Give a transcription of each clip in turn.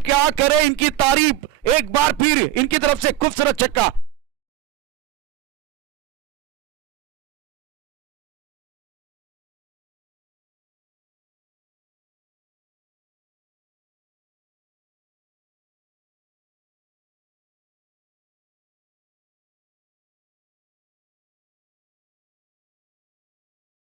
क्या करे इनकी तारीफ, एक बार फिर इनकी तरफ से खूबसूरत छक्का।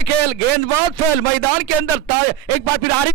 खेल गेंदबाज फेल मैदान के अंदर एक बार फिर आरिफ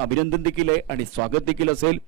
अभिनंदन देखील आहे आणि स्वागत देखील असेल।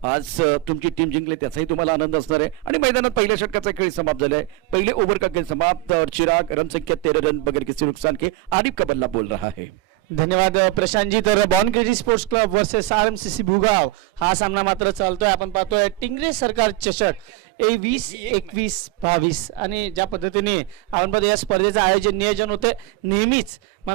आज तुमची टीम जिंकली त्याचाही तुम्हाला आनंद असणार आहे आणि मैदानात पहिल्या षटकाचा खेळ समाप्त झाला आहे। पहले ओवर का खेल समाप्त और चिराग रन संख्या 13 रन बगैर किसी नुकसान के आरिफ का बल्ला बोल रहा है। धन्यवाद प्रशांत जी। तर born crazy sports club versus RMCC Bhugaon हा सामना मात्र चालतोय। आपण पाहतोय टिंगरे सरकार चषक 20, 21, 22 आणि ज्या पद्धतीने आपण पाहतो या स्पर्धेचं आयोजन नियोजन होते नेहमीच। मला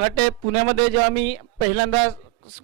वाटते पुण्यामध्ये जेव्हा मी पहिल्यांदा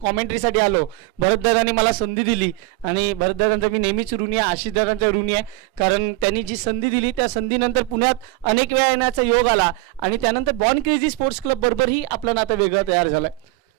कॉमेंट्रीसाठी आलो भरतदादांनी मला संधी दिली आणि भरतदादांचा मी नेहमीच ऋणी आहे, आशिषदादांचा ऋणी आहे, कारण त्यांनी जी संधी दिली त्या संधीनंतर पुण्यात अनेक वेळा येण्याचा योग आला आणि त्यानंतर बॉर्न क्रेजी स्पोर्ट्स क्लब बरोबरही आपलं नातं वेगळं तयार झालंय।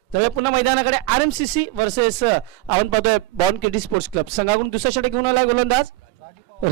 तर पुन्हा मैदानाकडे आरएमसीसी वर्सेस आपण पाहतोय बॉर्न क्रेजी स्पोर्ट्स क्लब। संघाकडून दुसऱ्या षटक घेऊन आलाय गोलंदाज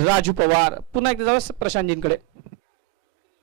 राजू पवार। पुन्हा एकदा जाऊ प्रशांतजींकडे।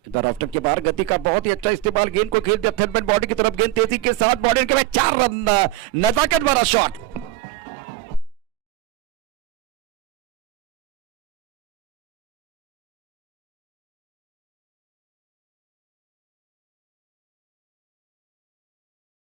इधर ऑफ के बाहर गति का बहुत ही अच्छा इस्तेमाल, गेंद को खेल दिया थर्डमैन बॉडी की तरफ, गेंद तेजी के साथ बॉडी के बाद 4 रन, नजाकत भरा शॉट।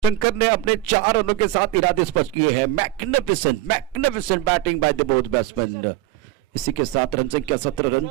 शंकर ने अपने 4 रनों के साथ इरादे स्पष्ट किए हैं। Magnificent batting by the both batsman. इसी के साथ रन संख्या 17 रन।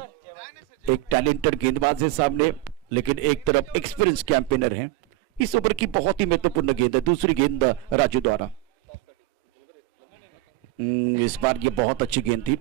एक टैलेंटेड गेंदबाज है सामने, लेकिन एक तरफ एक्सपीरियंस कैंपेनर है। इस ओवर की बहुत ही महत्वपूर्ण गेंद है, दूसरी गेंद राजू द्वारा। इस बार ये बहुत अच्छी गेंद थी।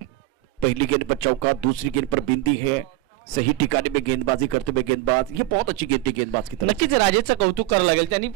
पहली गेंद पर चौका, दूसरी गेंद पर बिंदी है, सही ठिकाने में गेंदबाजी करते हुए गेंदबाज, ये बहुत अच्छी गेंद थी गेंदबाज की तरफ। नक्कीच राजेचं कौतुक करावं लागेल, त्यांनी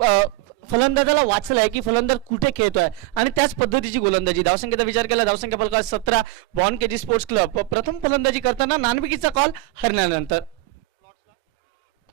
फलंदाजाला वाचलंय की फलंदाज कुठे खेळतोय आणि त्याच पद्धतीची गोलंदाजी। धावसंख्येचा विचार केला, धावसंख्या फलकात 17। बॉर्न क्रेजी स्पोर्ट्स क्लब प्रथम फलंदाजी करताना नाणेफेकीचा कॉल हरल्यानंतर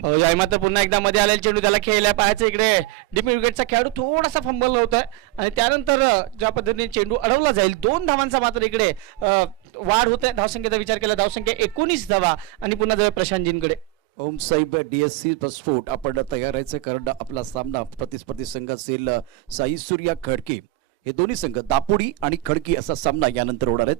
या मात्र पुन्हा एकदा मध्ये आलेला चेंडू त्याला खेळल्या पाहायचं। इकडे डीप विकेटचा खेळाडू थोडासा फंबल होतोय आणि त्यानंतर ज्या पद्धतीने चेंडू अडवला जाईल 2 धावांचा मात्र इकडे वाढ होते। धावसंख्येचा विचार केला, धावसंख्या 19 धावा आणि पुन्हा जाऊया प्रशांतजींकडे। ओम साहेब डीएससी स्फोट आपण तयार राहायचं, कारण आपला सामना प्रतिस्पर्धी संघ असेल साई सूर्या खडकी, हे दोन्ही संघ दापोडी आणि खडकी असा सामना यानंतर होणार आहे।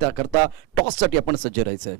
त्याकरता टॉस साठी आपण सज्ज राहायचं है।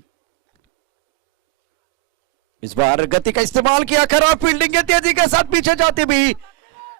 इस बार गति का इस्तेमाल किया, खराब फील्डिंग है, तेजी के साथ पीछे जाते भी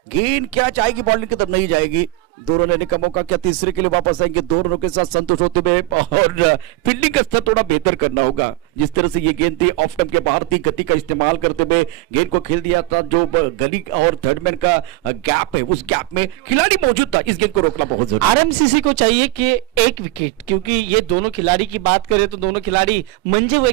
गेंद क्या जाएगी, बॉलिंग की तरफ नहीं जाएगी। 2 रन लेने का मौका, क्या तीसरे के लिए वापस आएंगे? 2 रनों के साथ संतुष्ट होते हुए, और फील्डिंग का स्तर थोड़ा बेहतर करना होगा। जिस तरह से ये गेंद थी ऑफ स्टंप के बाहर थी, गति का इस्तेमाल करते हुए गेंद को खेल दिया था। जो गली और थर्डमैन का गैप है, उस गैप में खिलाड़ी मौजूद था, इस गेंद को रोकना बहुत जरूरी। आरएमसीसी को चाहिए कि 1 विकेट, क्योंकि ये दोनों खिलाड़ी की बात करें तो दोनों खिलाड़ी मंजे हुए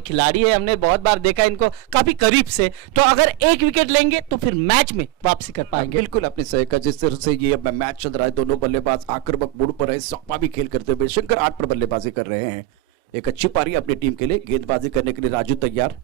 खिलाड़ी है, हमने बहुत बार देखा इनको काफी करीब से। तो अगर 1 विकेट लेंगे तो फिर मैच में वापसी कर पाएंगे। बिल्कुल आपने सही कहा। जिस तरह से ये मैच चल रहा है, दोनों बल्लेबाज आक्रामक मूड पर है, सौपा भी खेल करते हुए शंकर 8 पर बल्लेबाजी कर रहे हैं। एक अच्छी पारी अपनी टीम के लिए, गेंदबाजी करने के लिए राजू तैयार।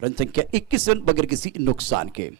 रन संख्या 21 रन बगैर किसी नुकसान के।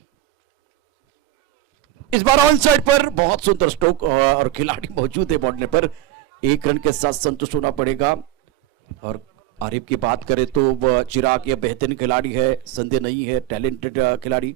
इस बार ऑन साइड पर बहुत सुंदर स्ट्रोक और खिलाड़ी मौजूद है बॉर्डर पर। 1 रन के साथ संतुष्ट होना पड़ेगा। और आरिफ की बात करें तो चिराग ये बेहतरीन खिलाड़ी है, संदेह नहीं है, टैलेंटेड खिलाड़ी।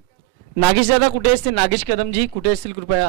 नागेश दादा कुठे असतील? नागेश कदमजी कुठे असतील? कृपया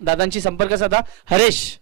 दादांशी संपर्क साधा. हरेश,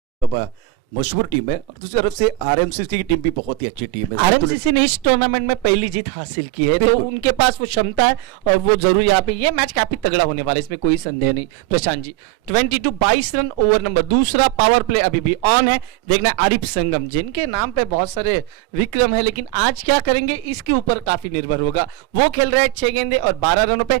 अब मशहूर टीम है और दूसरी तरफ से आरएमसीसी की टीम भी बहुत ही अच्छी टीम है। आरएमसीसी ने इस टूर्नामेंट में पहली जीत हासिल की है, तो बिल्कुल। उनके पास वो क्षमता है और वो जरूर यहाँ पे ये मैच काफी तगड़ा होने वाला है, इसमें कोई संदेह नहीं Prashant ji. 22 run over number दूसरा. पावर प्ले अभी भी ऑन है. देखना है आरिफ संगम, जिनके नाम पे बहुत सारे विक्रम है, लेकिन आज क्या करेंगे इसके ऊपर काफी निर्भर होगा. वो खेल रहे हैं 6 गेंदे और 12 रनों पे.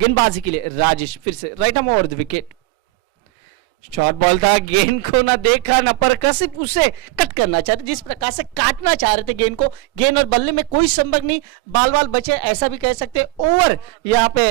गेंदबाजी के लिए राजेश फिर से right arm over the wicket. Short ball था, गेंद को ना देखा ना पर सिर्फ उसे कट करना चाहते, जिस प्रकार से काटना चाह रहे थे गेंद को. गेंद और बल्ले में कोई संपर्क नहीं, बाल बाल बचे ऐसा भी कह सकते. ओवर यहाँ पे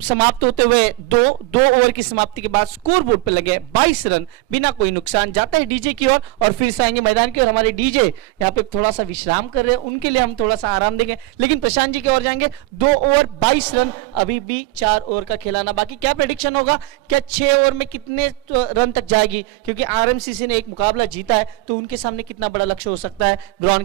समाप्त होते हुए दो ओवर की समाप्ति के बाद स्कोर बोर्ड पे लगे 22 रन बिना कोई नुकसान. जाता है डीजे की ओर और फिर से आएंगे मैदान की ओर. हमारे डीजे यहाँ पे थोड़ा सा विश्राम कर रहे हैं, उनके लिए हम थोड़ा सा आराम देंगे, लेकिन प्रशांत जी की ओर जाएंगे. 2 ओवर 22 रन, अभी भी 4 ओवर का खिलाना बाकी. क्या प्रेडिक्शन होगा, क्या 6 ओवर में कितने रन तक जाएगी? क्योंकि आरएमसीसी ने एक मुकाबला जीता है, तो उनके सामने कितना बड़ा लक्ष्य हो सकता है ब्रॉन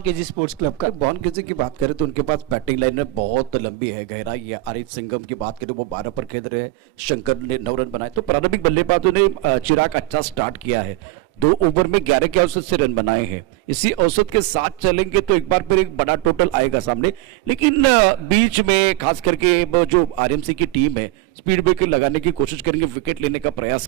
केजी स्पोर्ट्स क्लब का? बॉन केजी की बात करें तो उनके पास बैटिंग लाइन में बहुत लंबी है, गहराई है. आरिफ सिंघम की बात करें वो 12 पर खेल रहे हैं. शंकर ने 9 रन बनाए. तो प्रारंभिक बल्लेबाजों ने चिराग अच्छा स्टार्ट किया है. 2 ओवर में 11 के औसत से रन बनाए हैं. इसी औसत के साथ चलेंगे तो एक बार फिर एक बड़ा टोटल आएगा सामने. लेकिन बीच में खास करके वो जो आरएमसी की टीम है स्पीड ब्रेकर लगाने की कोशिश करेंगे, विकेट लेने का प्रयास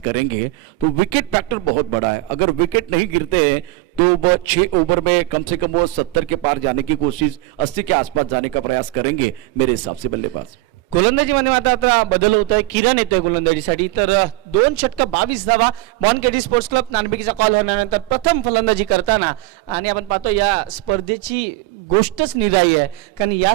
करेंगे, तो विकेट फैक्टर बहुत बड़ा है. अगर विकेट नहीं गिरते हैं तो वो 6 ओवर में कम से कम वो 70 के पार जाने की कोशिश, 80 के आसपास जाने का प्रयास करेंगे मेरे हिसाब से बल्लेबाज. गोलंदाजीमध्ये मात्र आता बदल होत आहे. किरण येतोय गोलंदाजीसाठी, तर 2 षटक 22 धावा. बॉन केडी स्पोर्ट्स क्लब नाणेफेकीचा कॉल होण्यानंतर प्रथम फलंदाजी करताना. आणि आपण पाहतो या स्पर्धेची गोष्टच निराळी आहे, कारण या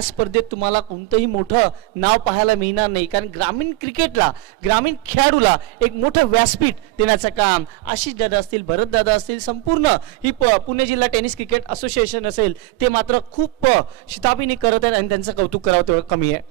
स्पर्धेत तुम्हाला कोणतंही मोठं नाव पाहायला मिळणार नाही, कारण ग्रामीण क्रिकेटला, ग्रामीण खेळाडूला एक मोठं व्यासपीठ देण्याचं काम आशिष दादा असतील, भरत दादा असतील, संपूर्ण ही पुणे जिल्हा टेनिस क्रिकेट असोसिएशन असेल, ते मात्र खूप शिताबीने करत आहेत आणि त्यांचं कौतुक करावं तेवढं कमी आहे.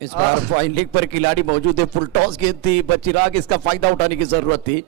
इस बार फाइन लेग पर खिलाड़ी मौजूद है. फुल टॉस गेंद थी, बट चिराग इसका फायदा उठाने की जरूरत थी.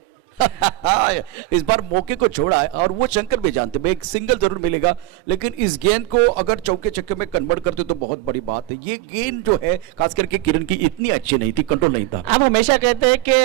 इस बार मौके को छोड़ा है और वो शंकर भी जानते हैं एक सिंगल जरूर मिलेगा, लेकिन इस गेंद को अगर चौके छक्के में कन्वर्ट करते तो बहुत बड़ी बात है. ये गेंद जो है खास करके किरण की इतनी अच्छी नहीं थी, कंट्रोल नहीं था. आप हमेशा कहते हैं कि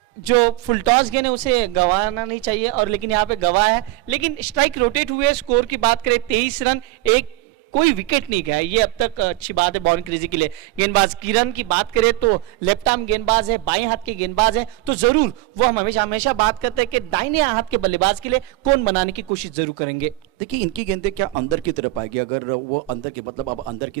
जो फुल टॉस गेंद है उसे गंवाना नहीं चाहिए, और लेकिन यहाँ पे गवा है. लेकिन स्ट्राइक रोटेट हुए. स्कोर की बात करें 23 रन, एक कोई विकेट नहीं गया, ये अब तक अच्छी बात है बॉन क्रेजी के लिए. गेंदबाज किरण की बात करें तो लेफ्ट आर्म गेंदबाज है, बाएं हाथ के गेंदबाज है, तो जरूर वो हम हमेशा हमेशा बात करते हैं कि दाहिने हाथ के बल्लेबाज के लिए कौन बनाने की कोशिश जरूर करेंगे. देखिए इनकी गेंदें क्या अंदर की तरफ आएगी, अगर वो अंदर की मतलब अब अंदर की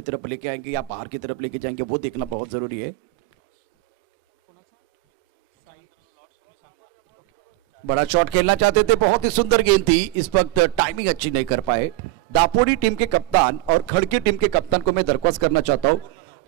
तरफ लेके आएंगे या बाहर की तरफ लेके जाएंगे वो देखना बहुत जरूरी है. बड़ा शॉट खेलना चाहते थे, बहुत ही सुंदर गेंद थी. इस वक्त टाइमिंग अच्छी नहीं कर पाए. दापोडी टीम के कप्तान और खड़के टीम के कप्तान को मैं दरख्वास्त करना चाहता हूं,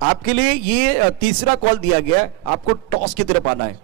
आपके लिए ये तीसरा कॉल दिया गया है, आपको टॉस की तरफ आना है,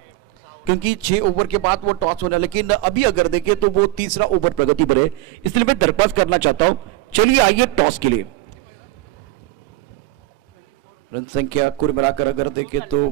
क्योंकि 6 ओवर के बाद वो टॉस होना है. लेकिन अभी अगर देखें तो वो तीसरा ओवर प्रगति पर है, इसलिए मैं दरख्वास्त करना चाहता हूं. चलिए आइए टॉस के लिए. रन संख्या कुल मिलाकर अगर देखें तो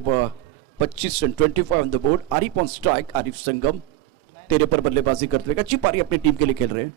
25 run, 25 on the board. Arif on strike, Arif Sangam तेरे पर बल्लेबाजी करते हुए अच्छी पारी अपनी टीम के लिए खेल रहे हैं.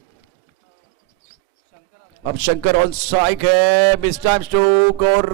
अब शंकर ऑन स्ट्राइक है, मिस टाइम स्ट्रोक और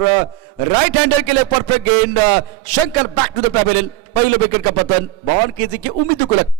राइट हैंडर के लिए परफेक्ट गेंद. Shankar back to the pavilion. पहले विकेट का पतन बॉन केजी की उम्मीदों को लगता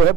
है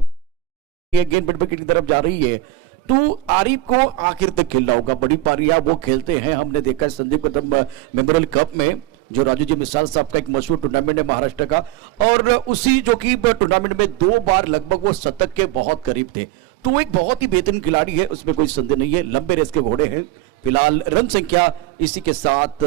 ये गेंद मिड विकेट की तरफ जा रही है, तो आरिफ को आखिर तक खेलना होगा। बड़ी पारियां वो खेलते हैं, हमने देखा है संदीप कदम मेमोरियल कप में, जो राजू जी मिसाल साहब का एक मशहूर टूर्नामेंट है महाराष्ट्र का, और उसी जो कि टूर्नामेंट में 2 बार लगभग वो शतक के बहुत करीब थे। तो एक बहुत ही बेहतरीन खिलाड़ी है, उसमें कोई संदेह नहीं है। लंबे रेस के घोड़े हैं। फिलहाल रन संख्या इसी के साथ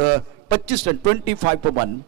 25 रन 25 पर 1।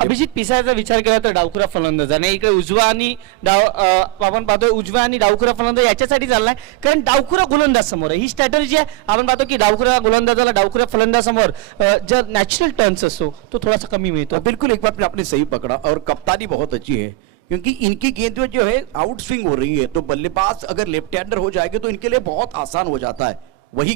अभिजित पिसाळचा विचार केला तर डावखुरा फलंदाज आणि इकडे उजवा आणि आपण पाहतोय उजवा आणि डावखुरा फलंदाज याच्यासाठी चाललाय, कारण डावखुरा गोलंदाज समोर आहे। ही स्ट्रॅटेजी आहे। आपण पाहतो की डावखुरा गोलंदाजाला डावखुरा फलंदाज समोर जर नॅचरल टर्न्स असतो तो थोडासा कमी मिळतो। बिल्कुल, एक बार आपने सही पकड़ा, और कप्तानी बहुत अच्छी है, क्योंकि इनकी गेंद जो है आउट स्विंग हो रही है, तो बल्लेबाज अगर लेफ्ट हैंडर हो जाएंगे तो इनके लिए बहुत आसान हो जाता है। वही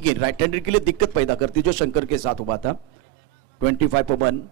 गेंद राइट हैंडर के लिए दिक्कत पैदा करती है, जो शंकर के साथ हुआ था। 25 पर 1।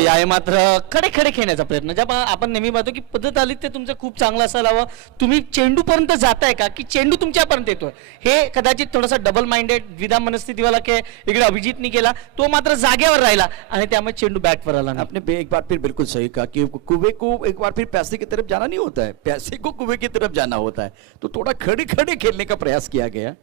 याय मात्र खडे खडे खेळण्याचा प्रयत्न, जेव्हा आपण नेहमी पाहतो की पद्धत आली ते तुमचं खूप चांगलं असायला हवं। तुम्ही चेंडू पर्यंत जाताय का की चेंडू तुमच्यापर्यंत येतोय, हे कदाचित थोडासा डबल माइंडेड द्विधा मनस्थितीवाला के इकडे अभिजितनी केला, तो मात्र जागेवर राहिला आणि त्यामुळे चेंडू बॅटवर आला नाही। आपने एक बार फिर बिल्कुल सही कहा कि कुएं को एक बार फिर पैसे की तरफ जाना नहीं होता है, पैसे को कुएं की तरफ जाना होता है। तो थोड़ा खड़े खड़े खेलने का प्रयास किया गया।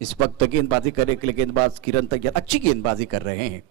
इस वक्त गेंदबाजी करने के लिए गेंदबाज किरण तैयार, अच्छी गेंदबाजी कर रहे हैं।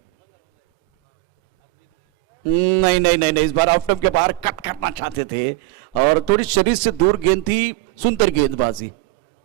नहीं नहीं नहीं नहीं, इस बार ऑफ के बाहर कट करना चाहते थे, और थोड़ी शरीर से दूर गेंद थी। सुंदर गेंदबाजी।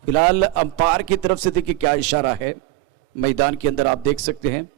फिलहाल अंपायर की तरफ से देखिए क्या इशारा है, मैदान के अंदर आप देख सकते हैं।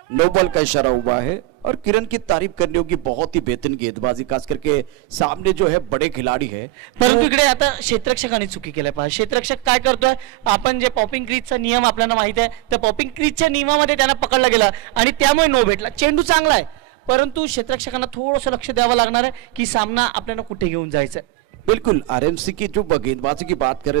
नो बॉल का इशारा हुआ है, और किरण की तारीफ करनी होगी, बहुत ही बेहतरीन गेंदबाजी, खास करके सामने जो है बड़े खिलाड़ी है। परंतु इकडे आता क्षेत्ररक्षकाने चुकी केल्या पहा। क्षेत्ररक्षक काय करतोय, आपण जे पॉपिंग क्रीजचा नियम आपल्याला माहित आहे, त्या पॉपिंग क्रीजच्या नियमामध्ये त्यांना पकडला गेला आणि त्यामुळे नो भेटला। चेंडू चांगला आहे, परंतु क्षेत्ररक्षकांना थोडंसं लक्ष द्यावं लागणार आहे की सामना आपल्याला कुठे घेऊन जायचं आहे। बिल्कुल, आरएमसी की जो गेंदबाजी की बात करें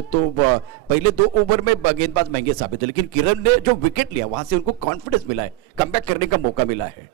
तो पहले 2 ओवर में गेंदबाज महंगे साबित हुए, लेकिन किरण ने जो विकेट लिया वहां से उनको कॉन्फिडेंस मिला है, कमबॅक करने का मौका मिला है।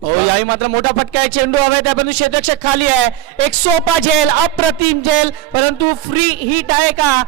याही मात्र मोठा फटका आहे, चेंडू हवा आहे, त्यापर्यंत क्षेत्ररक्षक खाली आहे। एक सोपा झेल, अप्रतिम झेल, परंतु फ्री हिट आहे का,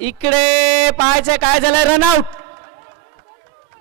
इकडे पाहायचं काय झालंय, रनआउट।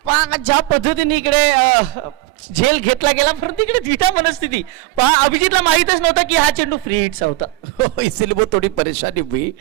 पहा ज्या पद्धतीने इकडे झेल घेतला गेला, परंतु इकडे द्विधा मनस्थिती पहा। अभिजितला माहितच नव्हतं की हा चेंडू फ्री हिटचा होता। इसलिए वो थोड़ी परेशानी हुई,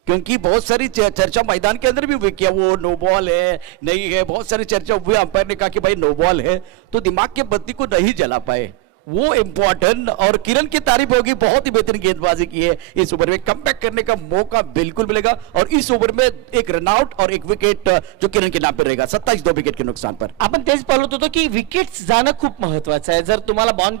क्योंकि बहुत सारी चर्चा मैदान के अंदर भी हुई कि वो नो बॉल है नहीं है, बहुत सारी चर्चा हुई। अंपायर ने कहा कि भाई नो बॉल है, तो दिमाग के बत्ती को नहीं जला पाए, वो इंपॉर्टेंट। और किरण की तारीफ होगी, बहुत ही बेहतरीन गेंदबाजी की है। इस ओवर में कमबैक करने का मौका बिल्कुल मिलेगा, और इस ओवर में एक रनआउट और एक विकेट जो किरण के नाम पर रहेगा, 27 2 विकेट के नुकसान पर। आपण तेच पाहत होतो की विकेट्स जाणं खूप महत्वाचं आहे। जर तुम्हाला बॉन्ड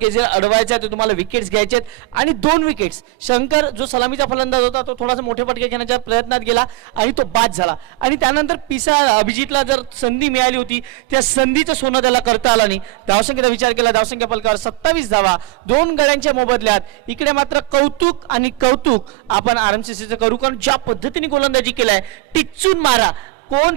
केजर अडवायचं आहे तर तुम्हाला विकेट्स घ्यायचे आहेत, आणि 2 विकेट्स। शंकर जो सलामीचा फलंदाज होता तो थोडासा मोठे फटके घेण्याच्या प्रयत्नात गेला आणि तो बाद झाला, आणि त्यानंतर अभिजितला जर संधी मिळाली होती त्या संधीचं सोनं त्याला करता आलं नाही। धावसंख्येचा विचार केला, धावसंख्या फलकावर 27 धावा 2 गड्यांच्या मोबदल्यात। इकडे मात्र कौतुक आणि कौतुक आपण आरएमसीसीचं करू, कारण ज्या पद्धतीने गोलंदाजी केलाय, टिच्चून मारा। कोण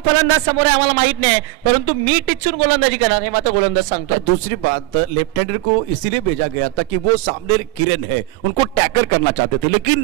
फलंदाज समोर आहे आम्हाला माहित नाही, परंतु मी टिच्चून गोलंदाजी करणार हे मात्र गोलंदाज सांगतो। दूसरी बात, लेफ्ट हैंडर को इसीलिए भेजा गया था कि वो सामने किरण है, उनको टैकल करना चाहते थे, लेकिन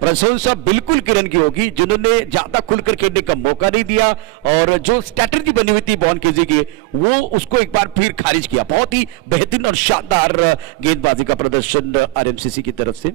प्रशंसा बिल्कुल किरण की होगी, जिन्होंने ज्यादा खुलकर खेलने का मौका नहीं दिया, और जो स्ट्रैटेजी बनी हुई थी बॉन केजी की, वो उसको एक बार फिर खारिज किया। बहुत ही बेहतरीन और शानदार गेंदबाजी का प्रदर्शन आरएमसीसी की तरफ से।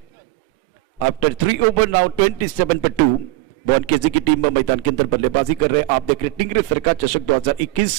आफ्टर 3 ओवर नाउ 27 पर 2, बॉन केजी की टीम मैदान के अंदर बल्लेबाजी कर रहे हैं। आप देख रहे हैं टिंगरे सरकार चषक 2021,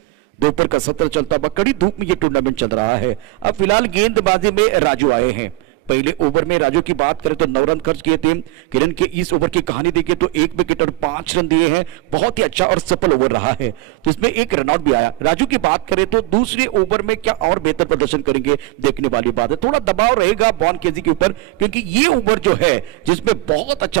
दोपहर का सत्र चलता हुआ, कड़ी धूप में ये टूर्नामेंट चल रहा है। अब फिलहाल गेंदबाजी में राजू आए हैं। पहले ओवर में राजू की बात करें तो 9 रन खर्च किए थे। किरण के इस ओवर की कहानी देखिए तो 1 विकेट और 5 रन दिए हैं। बहुत ही अच्छा और सफल ओवर रहा है, तो इसमें एक रनआउट भी आया। राजू की बात करें तो दूसरे ओवर में क्या और बेहतर प्रदर्शन करेंगे, देखने वाली बात है। थोड़ा दबाव रहेगा बॉन केजी के ऊपर, क्योंकि ये ओवर जो है जिसमें बहुत अच्छा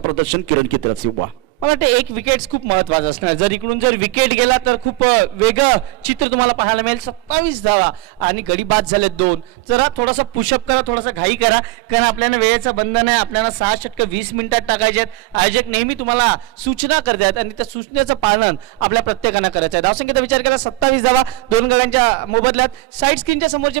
प्रदर्शन किरण की तरफ से हुआ। मला वाटतं एक विकेट खूप महत्वाचं असणार। जर इकडून जर विकेट गेला तर खूप वेगळं चित्र तुम्हाला पाहायला मिळेल। 27 धावा आणि गडी बाद झाले 2। जरा थोडासा पुशअप करा, थोडासा घाई करा, कारण आपल्याला वेळेचं बंधन आहे। आपल्याला 6 षटक 20 मिनिटात टाकायचे आहेत। आयोजक नेहमी तुम्हाला सूचना करतात आणि त्या सूचनेचं पालन आपल्या प्रत्येकानं करायचं आहे। धावसंख्येचा विचार केला 27 धावा 2 गड्यांच्या मोबदल्यात। साईड स्क्रीनच्या समोर जे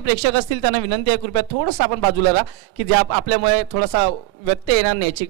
प्रेक्षक असतील त्यांना विनंती आहे, कृपया थोडंसं आपण बाजूला राहा, की जे आपल्यामुळे थोडासा व्यत्यय येणार नाही याची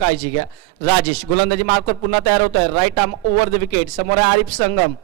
काळजी घ्या. राजेश गोलंदाजी मार्कवर पुन्हा तयार होत आहे. Right arm over the wicket. समोर आहे आरिफ संगम.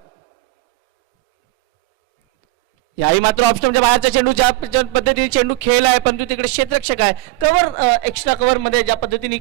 याही मात्र ऑप्शनच्या बाहेरचा चेंडू ज्या पद्धतीने चेंडू खेळला आहे, परंतु तिकडे क्षेत्ररक्षक आहे. कव्हर एक्स्ट्रा कव्हर मध्ये ज्या पद्धतीने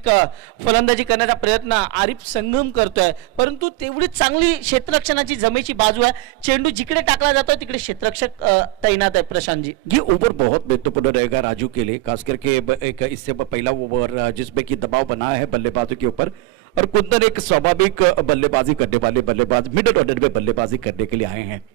फलंदाजी करण्याचा प्रयत्न आरिफ संगम करतोय, परंतु तेवढी चांगली क्षेत्ररक्षणाची जमेची बाजू आहे. चेंडू जिकडे टाकला जातोय तिकडे क्षेत्ररक्षक तैनात आहे. प्रशांतजी, ये ओवर बहुत महत्वपूर्ण रहेगा राजू के लिए, खास करके एक इससे पहला ओवर जिसमें कि दबाव बना है बल्लेबाजों के ऊपर, और कुंदन एक स्वाभाविक बल्लेबाजी करने वाले बल्लेबाज मिडिल ऑर्डर में बल्लेबाजी करने के लिए आए हैं.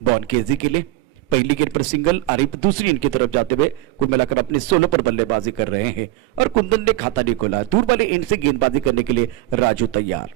बॉनकेजी के लिए पहली गेंद पर सिंगल, आरिफ दूसरी इनकी तरफ जाते हुए कुल मिलाकर अपने 16 पर बल्लेबाजी कर रहे हैं, और कुंदन ने खाता नहीं खोला. दूर वाले एंड से गेंदबाजी करने के लिए राजू तैयार.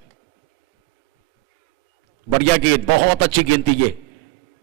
बढ़िया गेंद, बहुत अच्छी गेंद थी ये.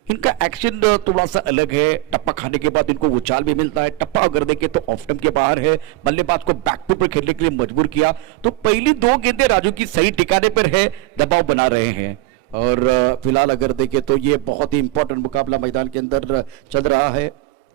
इनका एक्शन थोड़ा सा अलग है. टप्पा खाने के बाद इनको उछाल भी मिलता है. टप्पा अगर देखें तो ऑफ स्टंप के बाहर है. बल्लेबाज को बैक फुट पर खेलने के लिए मजबूर किया. तो पहली दो गेंदें राजू की सही ठिकाने पर है, दबाव बना रहे हैं. और फिलहाल अगर देखें तो ये बहुत ही इंपॉर्टेंट मुकाबला मैदान के अंदर चल रहा है.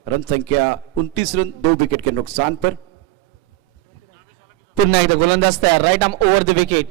रन संख्या 29 रन, 2 विकेट के नुकसान पर. पुन्हा एकदा गोलंदाज तयार. Right arm over the wicket.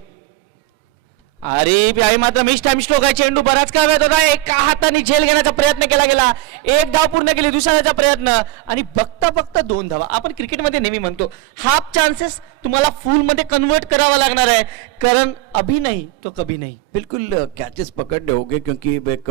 Arif याही मात्र मिस टाइम स्ट्रोक आहे. चेंडू बराच काळ वेळ होता. एका हाताने झेल घेण्याचा प्रयत्न केला गेला. एक धाव पूर्ण केली, दुसऱ्याचा प्रयत्न, आणि बघता बघता 2 धावा. आपण क्रिकेटमध्ये नेहमी म्हणतो हाफ चान्सेस तुम्हाला फुल मध्ये कन्वर्ट करावा लागणार आहे, कारण अभी नहीं तो कभी नहीं. बिल्कुल कैचेस पकड़ने होंगे, क्योंकि एक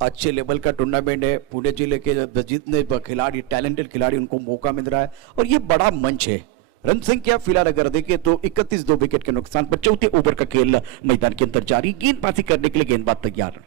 अच्छे लेवल का टूर्नामेंट है. पुणे जिले के जितने खिलाड़ी, टैलेंटेड खिलाड़ी, उनको मौका मिल रहा है, और ये बड़ा मंच है. रन संख्या फिलहाल अगर देखें तो 31, 2 विकेट के नुकसान पर. चौथे ओवर का खेल मैदान के अंदर जारी. गेंदबाजी करने के लिए गेंदबाज तैयार.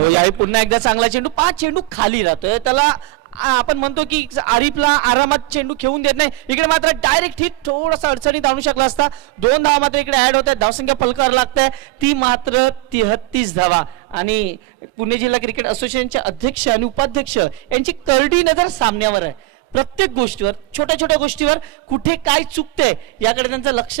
याही पुन्हा एकदा चांगला चेंडू. 5 चेंडू खाली राहतोय. त्याला आपण म्हणतो की आरिफला आरामात चेंडू खेळून देत नाही. इकडे मात्र डायरेक्ट हिट थोडासा अडचणीत आणू शकला असता. 2 धावा मात्र इकडे ऍड होत आहेत. धावसंख्या पलकार लागते ती मात्र 33 धावा. आणि पुणे जिल्हा क्रिकेट असोसिएशनचे अध्यक्ष आणि उपाध्यक्ष यांची करडी नजर सामन्यावर आहे. प्रत्येक गोष्टीवर, छोट्या छोट्या गोष्टीवर कुठे काय चुकते याकडे त्यांचं लक्ष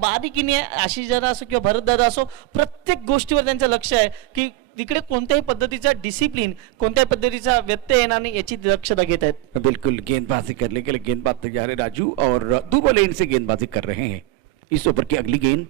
बारीकीने, आशिष दादा असो किंवा भरत दादा असो, प्रत्येक गोष्टीवर त्यांचं लक्ष आहे की तिकडे कोणत्याही पद्धतीचा डिसिप्लिन, कोणत्याही पद्धतीचा व्यत्यय येणार नाही याची दक्षता घेत आहेत. बिल्कुल गेंदबाजी करने के लिए गेंदबाज तैयार है राजू, और दूर वाले एंड से गेंदबाजी कर रहे हैं. इस ओवर की अगली गेंद.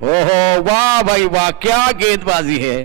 ओहो वाह भाई वाह, क्या गेंदबाजी है.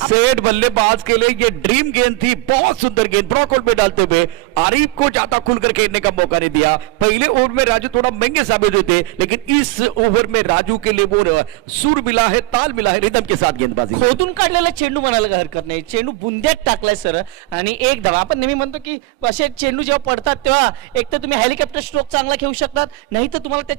सेठ बल्लेबाज के लिए ये ड्रीम गेंद थी. बहुत सुंदर गेंद ब्रॉकआउट में डालते हुए आरिफ को ज्यादा खुलकर खेलने का मौका नहीं दिया. पहले ओवर में राजू थोड़ा महंगे साबित हुए थे, लेकिन इस ओवर में राजू के लिए वो सुर मिला है, ताल मिला है, रिदम के साथ गेंदबाजी. खोदून काढलेला चेंडू म्हणायला काही हरकत नाही. चेंडू बुंद्यात टाकलाय सर, आणि 1 धावा. आपण नेहमी म्हणतो की असे चेंडू जेव्हा पडतात तेव्हा एक तर तुम्ही हेलिकॉप्टर स्ट्रोक चांगला खेळू शकतात, नाही तर तुम्हाला त्या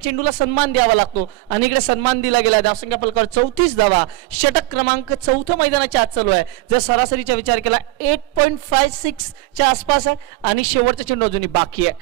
चेंडूला सन्मान द्यावा लागतो, आणि इकडे सन्मान दिला गेला. धावसंख्या पलकावर 34 धावा. षटक क्रमांक 4 मैदानाच्या आत चालू आहे. जर सरासरीचा विचार केला 8.56 च्या आसपास आहे, आणि शेवटचा चेंडू अजूनही बाकी आहे.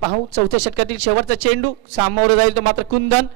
पाहू 4थ्या षटकातील शेवटचा चेंडू. सामोरं जाईल तो मात्र कुंदन,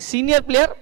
सिनियर प्लेयर.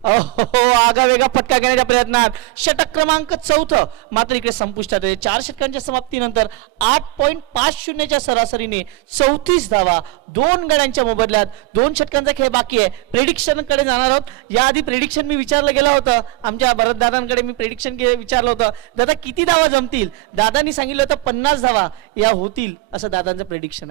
आगावेगा फटका घेण्याच्या प्रयत्नात षटक क्रमांक 4 मात्र इकडे संपुष्टात आहे. 4 षटकांच्या समाप्तीनंतर 8.50 च्या सरासरीने 34 धावा. 2 गड्यांच्या मोबदल्यात 2 षटकांचा खेळ बाकी आहे. प्रेडिक्शन कडे जाणार आहोत. याआधी प्रेडिक्शन मी विचारलं गेलं होतं आमच्या भरत दादांकडे. मी प्रेडिक्शन विचारलं होतं, दादा किती धावा जमतील. दादांनी सांगितलं होतं 50 धावा या होतील, असं दादांचं प्रेडिक्शन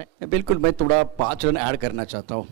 आहे. बिल्कुल, मैं थोड़ा 5 रन ऐड करना चाहता हूँ,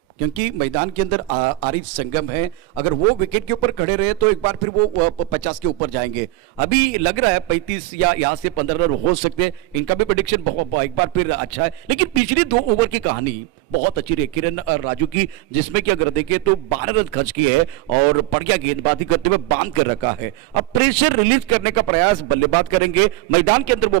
क्योंकि मैदान के अंदर आरिफ संगम है. अगर वो विकेट के ऊपर खड़े रहे तो एक बार फिर वो 50 के ऊपर जाएंगे. अभी लग रहा है 35 या यहाँ से 15 रन हो सकते हैं. इनका भी प्रेडिक्शन एक बार फिर अच्छा है. लेकिन पिछली 2 ओवर की कहानी बहुत अच्छी रही किरण राजू की, जिसमें कि अगर देखें तो 12 रन खर्च किए हैं और बढ़िया गेंदबाजी करते हुए बांध कर रखा है. अब प्रेशर रिलीज करने का प्रयास बल्लेबाज करेंगे. मैदान के अंदर वो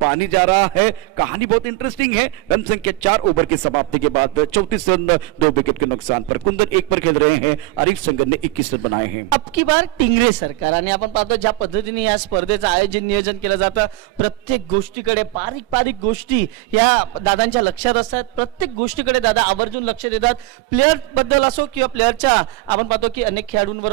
पानी जा रहा है. कहानी बहुत इंटरेस्टिंग है. रन संख्या 4 ओवर की समाप्ति के बाद 34 रन, 2 विकेट के नुकसान पर. कुंदन 1 पर खेल रहे हैं. आरिफ संगम ने 21 रन बनाए हैं. अब की बार टिंगरे सरकार, आणि आपण पाहतो ज्या पद्धतीने या स्पर्धेचं आयोजन नियोजन केलं जातं, प्रत्येक गोष्टीकडे बारीक बारीक गोष्टी या दादांच्या लक्षात असतात. प्रत्येक गोष्टीकडे दादा आवर्जून लक्ष देतात. प्लेयर बद्दल असो किंवा प्लेयरच्या, आपण पाहतो की अनेक खेळाडूंवर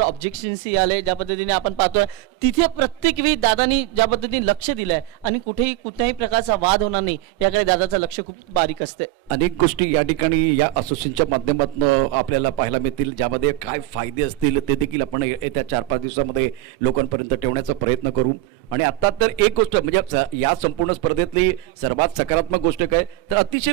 ऑब्जेक्शन्स आले. ज्या पद्धतीने आपण पाहतोय तिथे प्रत्येक वेळी दादांनी ज्या पद्धतीने लक्ष दिलंय, आणि कुठेही प्रकारचा वाद होणार नाही याकडे दादाचं लक्ष खूप बारीक असते. अनेक गोष्टी या ठिकाणी या असोसिएशनच्या माध्यमातून आपल्याला पाहायला मिळतील, ज्यामध्ये काय फायदे असतील ते देखील आपण येत्या 4-5 दिवसामध्ये लोकांपर्यंत ठेवण्याचा प्रयत्न करू. आणि आता तर एक गोष्ट म्हणजे या संपूर्ण स्पर्धेतली सर्वात सकारात्मक गोष्ट काय तर अतिशय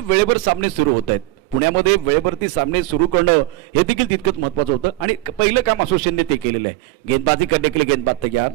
वेळेवर सामने सुरू होत आहेत. पुण्यामध्ये वेळेवरती सामने सुरू करणं हे देखील तितकंच महत्वाचं होतं आणि पहिलं काम असोसिएशनने ते केलेलं आहे. गेंदबाजी करने के लिए गेंदबाज तयार.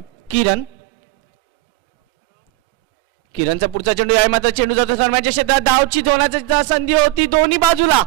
किरणचा पुढचा चेंडू आहे, मात्र चेंडू जातो सरमाच्या क्षेत्रात, धावची धोरणाची संधी होती दोन्ही बाजूला,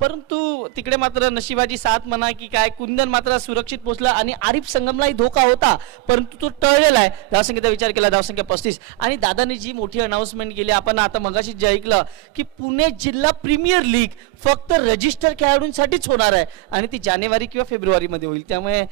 परंतु तिकडे मात्र नशिबाची साथ म्हणा की काय, कुंदन मात्र सुरक्षित पोहोचला आणि आरिफ संगमलाही धोका होता परंतु तो टळलेला आहे. धावसंख्येचा विचार केला, धावसंख्या 35. आणि दादाने जी मोठी अनाउन्समेंट केली, आपण आता मगाशी जे ऐकलं की पुणे जिल्हा प्रीमियर लीग फक्त रजिस्टर खेळाडूंसाठीच होणार आहे आणि ती जानेवारी किंवा फेब्रुवारीमध्ये होईल, त्यामुळे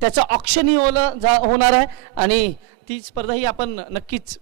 त्याचं ऑक्शनही होणार आहे आणि ती स्पर्धाही आपण नक्कीच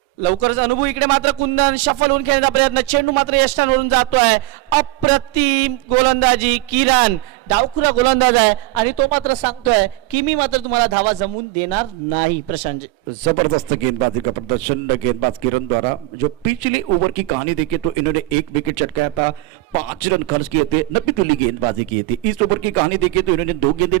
लवकरच अनुभव. इकडे मात्र कुंदन शफल होऊन खेळण्याचा प्रयत्न, चेंडू मात्र यष्टांवरून जातोय. अप्रतिम गोलंदाजी, किरण डावखुरा गोलंदाज आहे आणि तो मात्र सांगतोय की मी मात्र तुम्हाला धावा जमून देणार नाही. प्रशांत, जबरदस्त गेंदबाजी का प्रदर्शन गेंदबाज किरण द्वारा. जो पिछले ओवर की कहानी देखे तो इन्होंने 1 विकेट चटकाया था, 5 रन खर्च किए थे, 90 तुली गेंदबाजी की थी. इस ओवर की कहानी देखे तो इन्होंने 2 गेंदें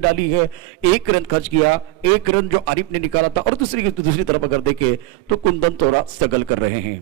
डाली है, 1 रन खर्च किया, 1 रन जो आरिफ ने निकाला था. और दूसरी तरफ अगर देखे तो कुंदन थोड़ा स्ट्रगल कर रहे हैं.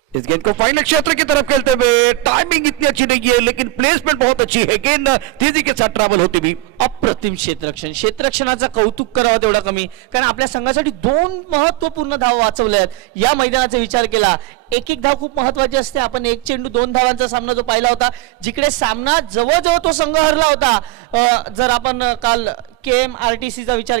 इस गेंद को फाइनल क्षेत्र की तरफ खेलते हुए, टाइमिंग इतनी अच्छी नहीं है लेकिन प्लेसमेंट बहुत अच्छी है. गेंद तेजी के साथ ट्रॅव्हल होती भी. अप्रतिम क्षेत्ररक्षणाचं कौतुक करावं तेवढं कमी, कारण आपल्या संघासाठी 2 महत्वपूर्ण धावा वाचवल्या आहेत. या मैदानाचा विचार केला, एक धाव खूप महत्वाची असते. आपण 1 चेंडू 2 धावांचा सामना जो पाहिला होता, जिकडे सामना जवळजवळ तो संघ हरला होता जर आपण काल KMRTCचा विचार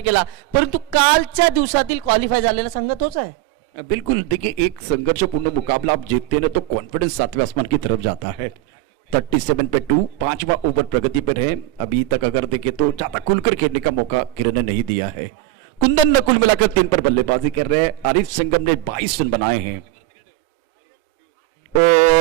केला, परंतु कालच्या दिवसातील क्वालिफाय झालेला संघ तोच आहे. बिल्कुल, देखिए एक संघर्षपूर्ण मुकाबला आप जीतते हैं ना तो कॉन्फिडेंस 7वें आसमान की तरफ जाता है. 37 पे 2, 5वां ओवर प्रगति पर है. अभी तक अगर देखें तो ज्यादा खुलकर खेलने का मौका किरण ने नहीं दिया है. कुंदन न कुल मिलाकर 3 पर बल्लेबाजी कर रहे हैं. आरिफ संगम ने 22 रन बनाए हैं.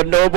नो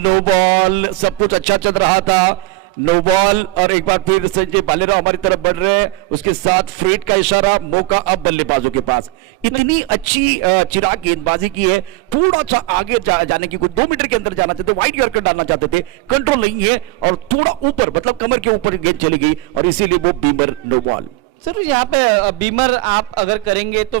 बॉल, सब कुछ अच्छा चल रहा था. नो बॉल और एक बार फिर संजय बालेराव हमारी तरफ बढ़ रहे हैं. उसके साथ फ्रेड का इशारा, मौका अब बल्लेबाजों के पास. इतनी अच्छी चिराग गेंदबाजी की है. थोड़ा सा आगे जाने की, कुछ 2 मीटर के अंदर जाना चाहते, वाइड यॉर्कर डालना चाहते थे, कंट्रोल नहीं है और थोड़ा ऊपर मतलब कमर के ऊपर गेंद चली गई और इसीलिए वो बीमर नो बॉल. सर यहाँ पे बीमर आप अगर करेंगे तो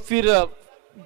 फिर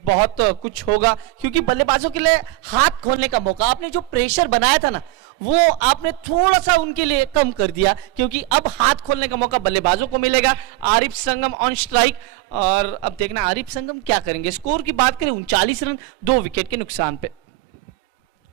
बहुत कुछ होगा, क्योंकि बल्लेबाजों के लिए हाथ खोलने का मौका, आपने जो प्रेशर बनाया था ना वो आपने थोड़ा सा उनके लिए कम कर दिया, क्योंकि अब हाथ खोलने का मौका बल्लेबाजों को मिलेगा. आरिफ संगम ऑन स्ट्राइक और अब देखना आरिफ संगम क्या करेंगे. स्कोर की बात करें 39 रन 2 विकेट के नुकसान पे.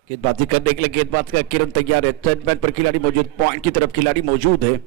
गेंदबाजी करने के लिए गेंदबाज का किरण तैयार है. सेटमैन पर खिलाड़ी मौजूद, पॉइंट की तरफ खिलाड़ी मौजूद है.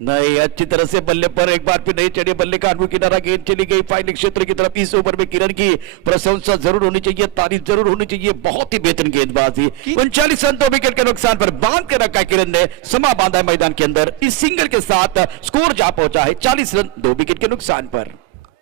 नहीं, अच्छी तरह से बल्ले पर एक बार फिर नहीं चढ़े, बल्ले का अनुभव किनारा, गेंद चली गई फाइनल क्षेत्र की तरफ. इस ओवर में किरण की प्रशंसा जरूर होनी चाहिए, तारीफ जरूर होनी चाहिए. बहुत ही बेहतरीन गेंदबाजी. 39 रन 2 विकेट के नुकसान पर बांध के रखा किरण ने, समा बांधा है मैदान के अंदर. इस सिंगल के साथ स्कोर जा पहुंचा है 40 रन 2 विकेट के नुकसान पर.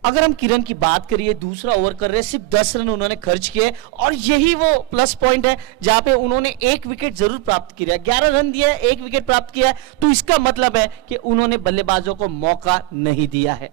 अगर हम किरण की बात करिए, दूसरा ओवर कर रहे हैं, सिर्फ 10 रन उन्होंने खर्च किए और यही वो प्लस पॉइंट है जहां पे उन्होंने 1 विकेट जरूर प्राप्त किया. 11 रन दिया है, 1 विकेट प्राप्त किया है, तो इसका मतलब है कि उन्होंने बल्लेबाजों को मौका नहीं दिया है.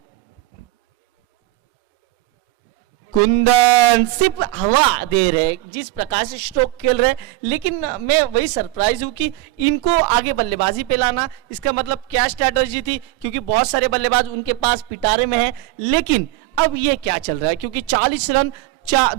कुंदन सिर्फ हवा दे रहे, जिस प्रकार से स्ट्रोक खेल रहे, लेकिन मैं वही सरप्राइज हूं कि इनको आगे बल्लेबाजी पे लाना, इसका मतलब क्या स्ट्रैटेजी थी, क्योंकि बहुत सारे बल्लेबाज उनके पास पिटारे में हैं. लेकिन अब ये क्या चल रहा है, क्योंकि 40 रन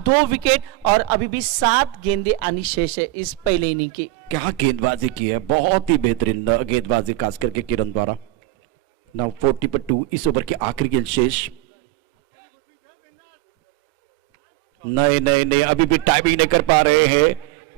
2 विकेट और अभी भी 7 गेंदें आनी शेष है इस पहले इनिंग की. क्या गेंदबाजी की है, बहुत ही बेहतरीन गेंदबाजी खास करके किरण द्वारा. नाउ 40 पर 2, इस ओवर की आखिरी गेंद शेष. नहीं, अभी भी टाइमिंग नहीं कर पा रहे हैं.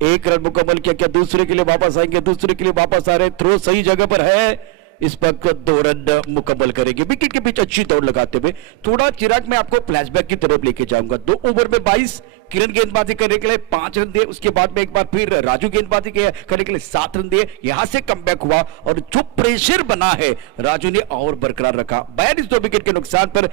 1 रन मुकम्मल किया, क्या दूसरे के लिए वापस आएंगे, दूसरे के लिए वापस आ रहे. थ्रो सही जगह पर है, इस वक्त 2 रन मुकम्मल करेंगे. विकेट के बीच अच्छी दौड़ लगाते हुए. थोड़ा चिराग मैं आपको फ्लैशबैक की तरफ लेके जाऊंगा. 2 ओवर में 22, किरण गेंदबाजी करने के लिए 5 रन दिए, उसके बाद में एक बार फिर राजू गेंदबाजी करने के लिए 7 रन दिए. यहां से कमबैक हुआ और जो प्रेशर बना है राजू ने और बरकरार रखा. 42 2 विकेट के नुकसान पर.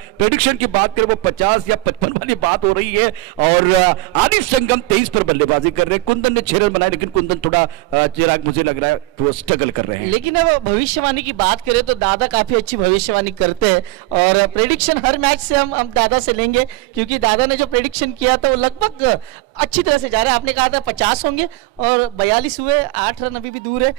प्रेडिक्शन की बात करें वो 50 या 55 वाली बात हो रही है और आरिफ संगम 23 पर बल्लेबाजी कर रहे हैं. कुंदन ने 6 रन बनाए, लेकिन कुंदन थोड़ा चिराग मुझे लग रहा है थोड़ा स्ट्रगल कर रहे हैं. लेकिन अब भविष्यवाणी की बात करें तो दादा काफी अच्छी भविष्यवाणी करते हैं और प्रेडिक्शन हर मैच से हम दादा से लेंगे, क्योंकि दादा ने जो प्रेडिक्शन किया था वो लगभग अच्छी तरह से जा रहा है. आपने कहा था 50 होंगे और 42 हुए, 8 रन अभी भी दूर है,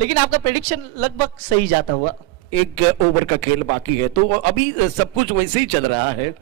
लेकिन आपका प्रेडिक्शन लगभग सही जाता हुआ. 1 ओवर का खेल बाकी है तो अभी सब कुछ वैसे ही चल रहा है.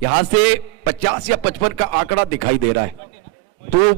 यहां से 50 या 55 का आंकड़ा दिखाई दे रहा है. तो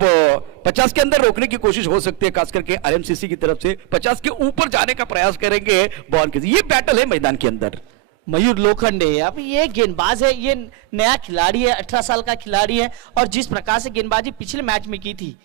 50 के अंदर रोकने की कोशिश हो सकती है, खास करके आरएमसीसी की तरफ से 50 के ऊपर जाने का प्रयास करेंगे बॉल के। ये बैटल है मैदान के अंदर। मयूर लोखंडे अब ये गेंदबाज है, ये नया खिलाड़ी है, 18 साल का खिलाड़ी है और जिस प्रकार से गेंदबाजी पिछले मैच में की थी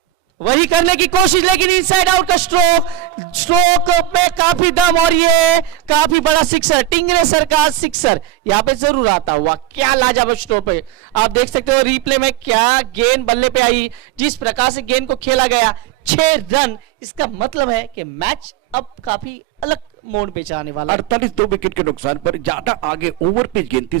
वही करने की कोशिश, लेकिन इनसाइड आउट का स्ट्रोक पे काफी दम और ये काफी बड़ा सिक्सर, टिंगरे सरकार सिक्सर यहां पे जरूर आता हुआ। क्या लाजवाब स्ट्रोक पे आप देख सकते हो रिप्ले में, क्या गेंद बल्ले पे आई, जिस प्रकार से गेंद को खेला गया 6 रन। इसका मतलब है कि मैच अब काफी अलग मोड़ पे जाने वाला है। 48 2 विकेट के नुकसान पर ज्यादा आगे ओवर पिच गेंद थी,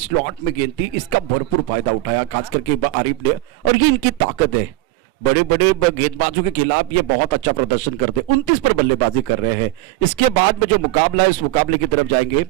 स्लॉट में गेंद थी, इसका भरपूर फायदा उठाया खास करके आरिफ ने, और ये इनकी ताकत है। बड़े बड़े गेंदबाजों के खिलाफ ये बहुत अच्छा प्रदर्शन करते, 29 पर बल्लेबाजी कर रहे हैं। इसके बाद में जो मुकाबला है उस मुकाबले की तरफ जाएंगे।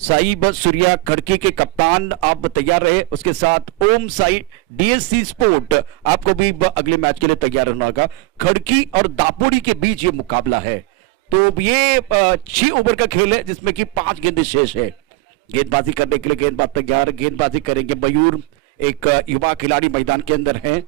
साई सूर्या खड़की के कप्तान आप तैयार रहे, उसके साथ ओम साई डीएससी स्पोर्ट आपको भी अगले मैच के लिए तैयार रहना होगा। खड़की और दापोड़ी के बीच ये मुकाबला है। तो ये 6 ओवर का खेल है जिसमें कि 5 गेंदें शेष है। गेंदबाजी करने के लिए गेंदबाज तैयार, गेंदबाजी करेंगे मयूर, एक युवा खिलाड़ी मैदान के अंदर है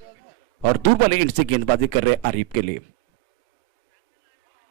और दूर वाले इंड से गेंदबाजी कर रहे आरिफ के लिए।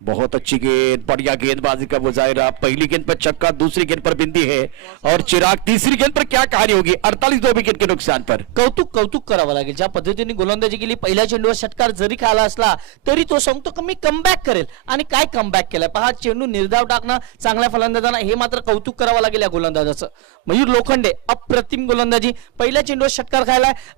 बहुत अच्छी गेंद, बढ़िया गेंदबाजी का मुजाहिरा। पहली गेंद पर छक्का, दूसरी गेंद पर बिंदी है और चिराग तीसरी गेंद पर क्या कहानी होगी 48 2 विकेट के नुकसान पर। कौतुक करावं लागेल, ज्या पद्धतीने गोलंदाजी केली, पहिल्या चेंडूवर षटकार जरी खाला असला तरी तो सांगतो की मी कमबॅक करेल, आणि काय कमबॅक केलाय पहा। चेंडू निर्धाव टाकणं चांगल्या फलंदाजांना, हे मात्र कौतुक करावं लागेल या गोलंदाजाचं। मयूर लोखंडे अप्रतिम गोलंदाजी, पहिल्या चेंडूवर षटकार खायलाय।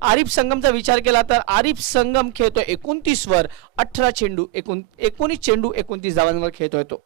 आरिफ संगमचा विचार केला तर आरिफ संगम खेळतो 29 वर, 18 चेंडू 19 चेंडू 29 धावांवर खेळतोय तो।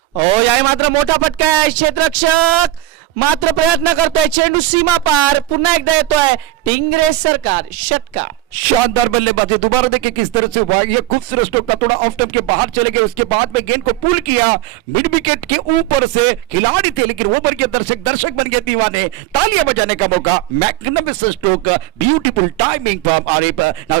याही मात्र मोठा फटका आहे, क्षेत्ररक्षक मात्र प्रयत्न करतोय, चेंडू सीमा पार, पुन्हा एकदा येतोय टिंगरे सरकार षटकार। शानदार बल्लेबाजी, दोबारा देखिए किस तरह से हुआ। ये खूबसूरत स्ट्रोक था, थोड़ा ऑफ स्टंप के बाहर चले गए, उसके बाद में गेंद को पुल किया मिड विकेट के ऊपर से। खिलाड़ी थे लेकिन ओवर के दर्शक बन गए दीवाने, तालियां बजाने का मौका। Magnificent stroke, beautiful timing from Arif. Now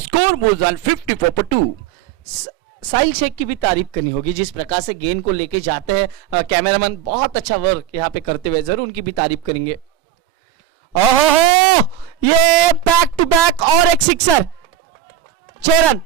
score moves on 54 for 2। Sahil Shaikh की भी तारीफ करनी होगी, जिस प्रकार से गेंद को लेके जाते हैं कैमरामैन, बहुत अच्छा वर्क यहाँ पे करते हुए, जरूर उनकी भी तारीफ करेंगे। ओहो, ये बैक टू बैक और एक सिक्सर, 6 रन।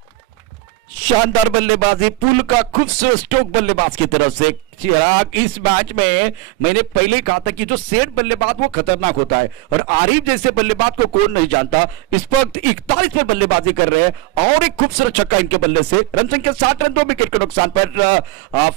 शानदार बल्लेबाजी, पुल का खूबसूरत स्ट्रोक बल्लेबाज की तरफ से। चिराग, इस मैच में मैंने पहले कहा था कि जो सेट बल्लेबाज वो खतरनाक होता है और आरिफ जैसे बल्लेबाज को कौन नहीं जानता। इस वक्त 41 पर बल्लेबाजी कर रहे हैं और एक खूबसूरत छक्का इनके बल्ले से। रन संख्या 60 रन, 2 विकेट के नुकसान पर।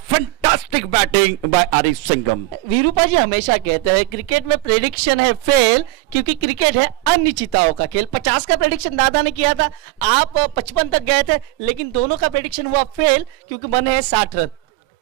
फैंटास्टिक बैटिंग बाय आरिफ संगम। वीरूपा जी हमेशा कहते हैं क्रिकेट में प्रेडिक्शन है फेल, क्योंकि क्रिकेट है अनिश्चितताओं का खेल। 50 का प्रेडिक्शन दादा ने किया था, आप 55 तक गए थे, लेकिन दोनों का प्रेडिक्शन हुआ फेल क्योंकि बने हैं 60 रन।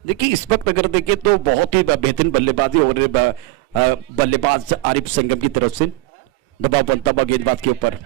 देखिए इस वक्त अगर देखें तो बहुत ही बेहतरीन बल्लेबाजी हो रही है बल्लेबाज आरिफ संगम की तरफ से। दबाव बनता हुआ गेंदबाज के ऊपर,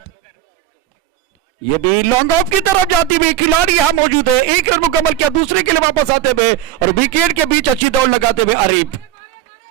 ये भी लॉन्ग ऑफ की तरफ जाती हुई खिलाड़ी यहां मौजूद है। 1 रन मुकम्मल किया, दूसरे के लिए वापस आते हुए और विकेट के बीच अच्छी दौड़ लगाते हुए आरिफ।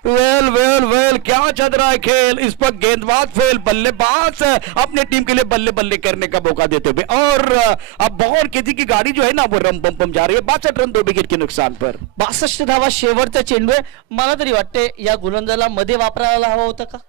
वेल क्या चल रहा है खेल। इस पर गेंदबाज फेल, बल्लेबाज अपने टीम के लिए बल्ले बल्ले करने का मौका देते हुए। और अब बहुत केजी की गाड़ी जो है ना वो रम बम जा रही है। 62 रन, 2 विकेट के नुकसान पर। 62 धावा शेवटचा चेंडू आहे। मला तरी वाटते या गोलंदाजाला मध्ये वापरायला हवा होता का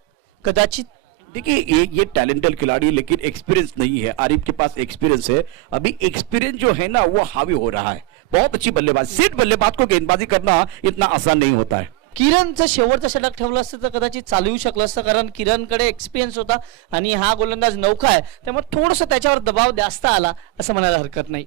कदाचित। देखिए ये टैलेंटेड खिलाड़ी लेकिन एक्सपीरियंस नहीं है। आरिफ के पास एक्सपीरियंस है, अभी एक्सपीरियंस जो है ना वो हावी हो रहा है। बहुत अच्छी बल्लेबाज, सेट बल्लेबाज को गेंदबाजी करना इतना आसान नहीं होता है। किरणचं शेवटचं षटक ठेवलं असतं तर कदाचित चालू येऊ शकलं असतं, कारण किरणकडे एक्सपिरियन्स होता आणि हा गोलंदाज नौका आहे, त्यामुळे थोडंसं त्याच्यावर दबाव जास्त आला असं म्हणायला हरकत नाही।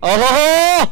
ओहो,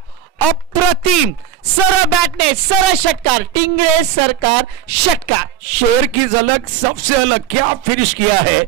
अप्रतिम सरळ बॅटने सरळ षटकार, टिंगरे सरकार षटकार। शेर की झलक सबसे अलग, क्या फिनिश किया है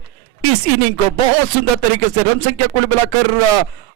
इस इनिंग को, बहुत सुंदर तरीके से। रन संख्या कुल मिलाकर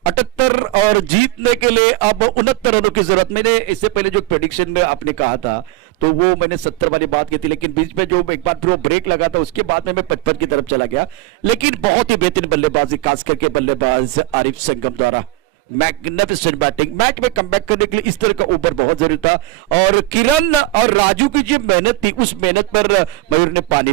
78 और जीतने के लिए अब 69 रनों की जरूरत। मैंने इससे पहले जो प्रेडिक्शन में आपने कहा था तो वो मैंने 70 वाली बात की थी, लेकिन बीच में जो एक बार फिर वो ब्रेक लगा था उसके बाद में मैं 55 की तरफ चला गया। लेकिन बहुत ही बेहतरीन बल्लेबाजी खास करके बल्लेबाज आरिफ संगम द्वारा। मैग्निफिसेंट बैटिंग, मैच में कमबैक करने के लिए इस तरह का ओवर बहुत जरूरी था। और किरण और राजू की जो मेहनत थी उस मेहनत पर मयूर ने पानी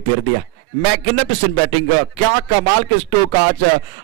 फेर दिया। मैग्निफिसेंट बैटिंग, क्या कमाल के स्ट्रोक आज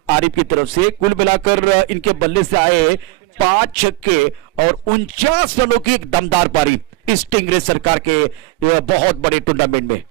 आरिफ की तरफ से। कुल मिलाकर इनके बल्ले से आए 5 छक्के और 49 रनों की एक दमदार पारी इस टिंगरे सरकार के बहुत बड़े टूर्नामेंट में।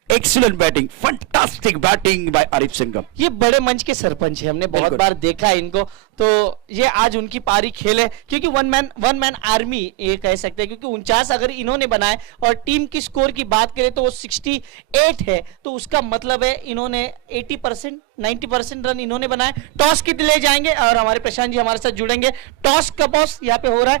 Excellent batting, fantastic batting bye Arif Singham. ये बड़े मंच के सरपंच है, हमने बहुत बिल्कुल। बार देखा है इनको, तो ये आज उनकी पारी खेले, क्योंकि वन मैन आर्मी ये कह सकते हैं, क्योंकि 49 अगर इन्होंने बनाए और टीम की स्कोर की बात करें तो वो 68 है, तो उसका मतलब है इन्होंने 80% 90% रन इन्होंने बनाए। टॉस किट ले जाएंगे और हमारे प्रशांत जी हमारे साथ जुड़ेंगे। टॉस का बॉस यहाँ पे हो रहा है,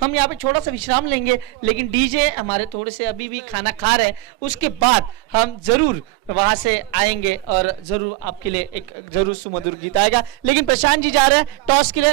हम यहाँ पे छोटा सा विश्राम लेंगे, लेकिन डीजे हमारे थोड़े से अभी भी खाना खा रहे हैं, उसके बाद हम जरूर वहां से आएंगे और जरूर आपके लिए एक जरूर सुमधुर गीत आएगा। लेकिन प्रशांत जी जा रहे हैं टॉस के लिए,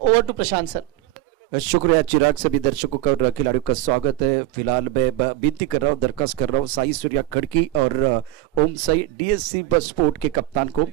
ओवर टू प्रशांत सर। शुक्रिया चिराग, सभी दर्शकों का और खिलाड़ियों का स्वागत है। फिलहाल मैं विनती कर रहा हूँ, दरखास्त कर रहा हूँ साई सूर्या खड़की और ओम साई डीएससी स्पोर्ट के कप्तान को।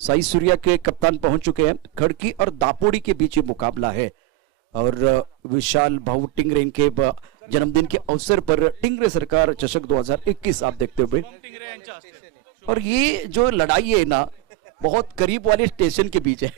साई सूर्या के कप्तान पहुंच चुके हैं, खड़की और दापोड़ी के बीच ये मुकाबला है और विशाल भाऊ टिंगरे इनके जन्मदिन के अवसर पर टिंगरे सरकार चषक 2021 आप देखते हुए। और ये जो लड़ाई है ना, बहुत करीब वाले स्टेशन के बीच है।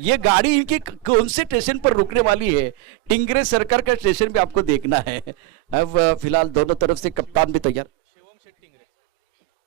ये गाड़ी इनके कौन से स्टेशन पर रुकने वाली है, टिंगरे सरकार का स्टेशन भी आपको देखना है। अब फिलहाल दोनों तरफ से कप्तान भी तैयार।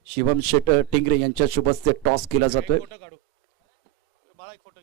शिवम शेट टिंगरे यांच्या शुभ हस्ते टॉस केला जातोय।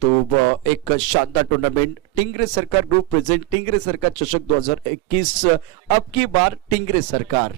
तो एक शानदार टूर्नामेंट टिंगरे सरकार ग्रुप प्रेजेंट टिंगरे सरकार चषक 2021, अब की बार टिंगरे सरकार,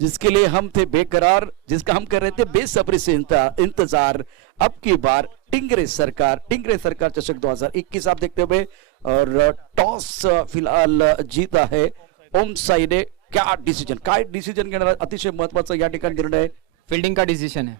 जिसके लिए हम थे बेकरार, जिसका हम कर रहे थे बेसब्री से इंतजार। अब की बार टिंगरे सरकार चषक 2021 आप देखते हुए। और टॉस फिलहाल जीता है ओम साई ने। काय डिसिजन घेणार, अतिशय महत्वाचा या ठिकाणी निर्णय, फिल्डिंग का डिसिजन आहे।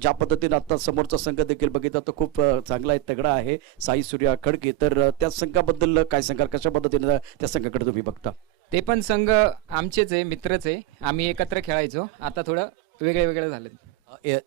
ज्या पद्धतीने आता समोरचा संघ देखील बघितला तो खूप चांगला आहे, तगडा आहे साई सूर्या खडके, तर त्या संघाबद्दल काय सांगाल, कशा पद्धतीने त्या संघाकडे तुम्ही बघता? ते पण संघ आमचेच आहे, मित्रच आहे, आम्ही एकत्र खेळायचो, आता थोडं वेगळे वेगळे झाले।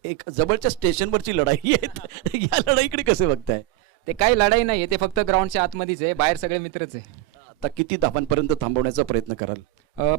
एक जवळच्या स्टेशनवरची लढाई आहे, या लढाईकडे कसे बघताय? ते काही लढाई नाही, ते फक्त ग्राउंडच्या आतमध्येच आहे, बाहेर सगळे मित्रच आहे। आता किती धावांपर्यंत थांबवण्याचा प्रयत्न कराल?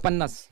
50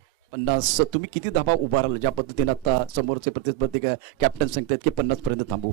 तुम्ही किती धावा उभाराल, ज्या पद्धतीने आता समोरचे प्रतिस्पर्धी कॅप्टन सांगतात की 50 पर्यंत थांबू?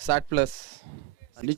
60+ आणि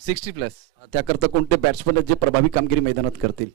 60+। त्याकरता कोणते बॅट्समन जे प्रभावी कामगिरी मैदानात करतील?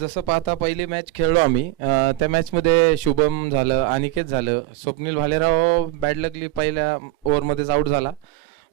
जसं पाहता पहिली मॅच खेळलो आम्ही, त्या मॅचमध्ये शुभम झालं, अनिकेत झालं, स्वप्नील भालेराव बॅड लकली पहिल्या ओव्हरमध्येच आऊट झाला।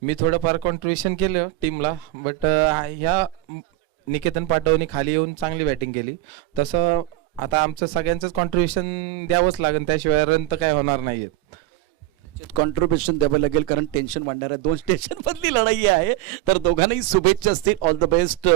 मी थोडंफार कॉन्ट्रीब्युशन केलं टीमला, बट ह्या निकेतन पाटवनी खाली येऊन चांगली बॅटिंग केली। तसं आता आमचं सगळ्यांचंच कॉन्ट्रीब्युशन द्यावंच लागेल, त्याशिवाय रन तर काय होणार नाहीयेत। कॉन्ट्रीब्युशन द्यावं लागेल, कारण टेन्शन वाढणार आहे, 2 स्टेशन मधली लढाई आहे। तर दोघांनाही शुभेच्छा असतील, all the best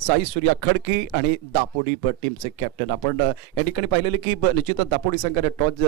Sai Surya Khadki आणि दापोडी टीमचे कॅप्टन। आपण या ठिकाणी पाहिलेले की निश्चितच दापोडी संघाने टॉस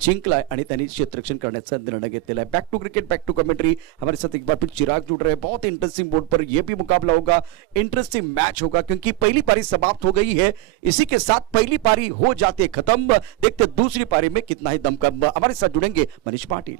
जिंकलाय आणि त्यांनी क्षेत्ररक्षण करण्याचा निर्णय घेतलेला है। Back to cricket, back to commentary, हमारे साथ एक बार फिर चिराग जुड़ रहे हैं। बहुत इंटरेस्टिंग बोर्ड पर यह भी मुकाबला होगा, इंटरेस्टिंग मैच होगा, क्योंकि पहली पारी समाप्त हो गई है, इसी के साथ पहली पारी हो जाती है खत्म। देखते दूसरी पारी में कितना ही दमकम। हमारे साथ जुड़ेंगे मनीष पाटिल।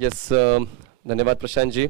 येस, धन्यवाद प्रशांत जी।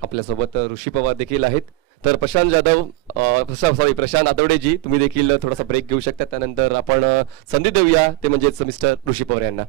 आपल्यासोबत ऋषी पवार देखील आहेत, तर प्रशांत जाधव सॉरी प्रशांत आदवडे जी, तुम्ही देखील थोडासा ब्रेक घेऊ शकता, त्यानंतर आपण संधी देऊया ते म्हणजेच मिस्टर ऋषी पवार यांना।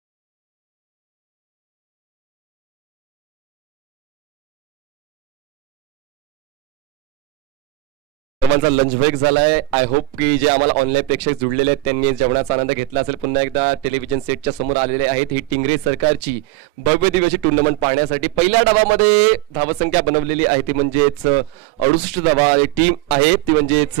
सर्वांचा लंच ब्रेक झालाय। आय होप की जे आम्हाला ऑनलाईन प्रेक्षक जुळलेले आहेत त्यांनी जेवणाचा आनंद घेतला असेल। पुन्हा एकदा टेलिव्हिजन सेटच्या समोर आलेले आहेत ही टिंगरे सरकारची भव्य दिव्य अशी टुर्नामेंट पाहण्यासाठी। पहिल्या डावामध्ये धावसंख्या बनवलेली आहे ती म्हणजेच 68 धावा टीम आहे, ती म्हणजेच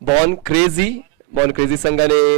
बॉर्न क्रेझी संघाने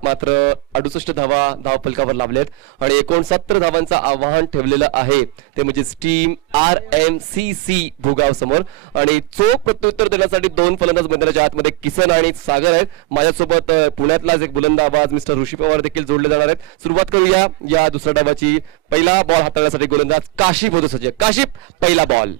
मात्र 68 धावा धावफलकावर लावलेत आणि 69 धावांचं आव्हान ठेवलेलं आहे, ते म्हणजे टीम RMCC भुगाव समोर। आणि चोख प्रत्युत्तर देण्यासाठी 2 फलंदाज मैदानाच्या आतमध्ये किसन आणि सागर आहेत। माझ्यासोबत पुण्यातलाच एक बुलंद आवाज मिस्टर ऋषी पवार देखील जोडले जाणार आहेत। सुरुवात करूया या दुसऱ्या डावाची। पहिला बॉल हाताळण्यासाठी गोलंदाज काशिप होतो सज्ज। काशिप, पहिला बॉल।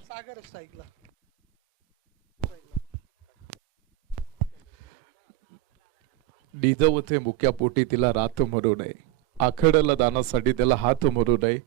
डिजवते मुक्या पोटी तिला रात मरू नये, आखडला दानासाठी त्याला हात मरू नये,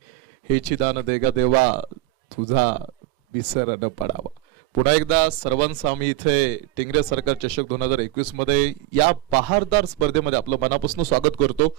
हेची दान देगा देवा तुझा विसर न पडावा. पुन्हा एकदा सर्वांचं आम्ही इथे टिंगरे सरकार चषक 2021 मध्ये या बहारदार स्पर्धेमध्ये आपलं मनापासून स्वागत करतो.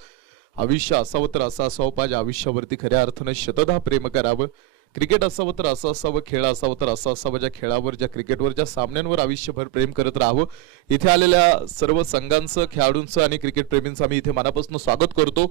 आयुष्य असावं तर असं असावं पाहिजे, आयुष्यावरती खऱ्या अर्थानं शतदा प्रेम करावं. क्रिकेट असावं तर असं असावं, खेळ असावं तर असं असावं, ज्या खेळावर, ज्या क्रिकेटवर, ज्या सामन्यांवर आयुष्यभर प्रेम करत राहावं. इथे आलेल्या सर्व संघांचं, खेळाडूंचं आणि क्रिकेट प्रेमींचं आम्ही इथे मनापासून स्वागत करतो.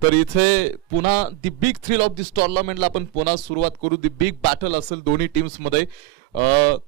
तर इथे पुन्हा दी बिग थ्रिल ऑफ दिस टुर्नामेंटला आपण पुन्हा सुरुवात करू. दी बिग बॅटल असेल दोन्ही टीम्स मध्ये.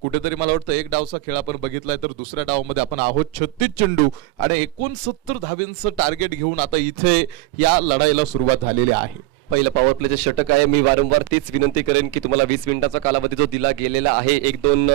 कुठेतरी मला वाटतं एक डावचा खेळ आपण बघितलाय, तर दुसऱ्या डावामध्ये आपण आहोत 36 चेंडू आणि 69 धावेंचं टार्गेट घेऊन आता इथे या लढाईला सुरुवात झालेली आहे. पहिलं पॉवर प्लेचे षटक आहे. मी वारंवार तीच विनंती करेन की तुम्हाला 20 मिनिटाचा कालावधी जो दिला गेलेला आहे, 1-2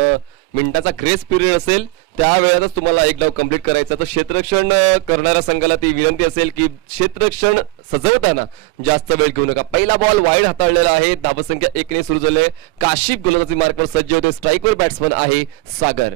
मिनिटाचा ग्रेस पिरियड असेल, त्या वेळातच तुम्हाला एक डाव कंप्लीट करायचा. तर क्षेत्ररक्षण करणाऱ्या संघाला ती विनंती असेल की क्षेत्ररक्षण सजवताना जास्त वेळ घेऊ नका. पहिला बॉल वाईड हाताळलेला आहे. धावसंख्या 1 ने सुरू झाले. काशिफ गोलंदाजी मार्कवर सज्ज होते. स्ट्राईकवर बॅट्समन आहे सागर.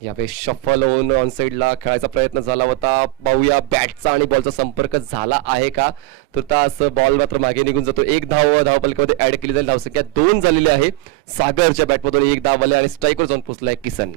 यावेळी शफल होऊन ऑन साइडला खेळायचा प्रयत्न झाला होता. पाहूया बॅटचा आणि बॉलचा संपर्क झाला आहे का. तर तास बॉल मात्र मागे निघून जातो. एक धावपलकामध्ये ऍड केली जाईल. धावसंख्या 2 झालेली आहे. सागरच्या बॅटमधून एक धाव आले आणि स्ट्राईकवर जाऊन पोहोचलाय किसन.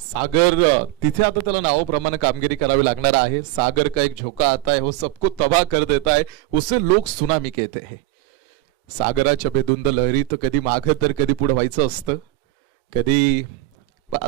सागर तिथे आता त्याला नावाप्रमाणे कामगिरी करावी लागणार आहे. सागर का एक झोका आता है, वो सबको तबाह कर देता है, उसे लोग सुनामी कहते हैं. सागराच्या बेधुंद लहरीत कधी मागं तर कधी पुढे व्हायचं असतं, कधी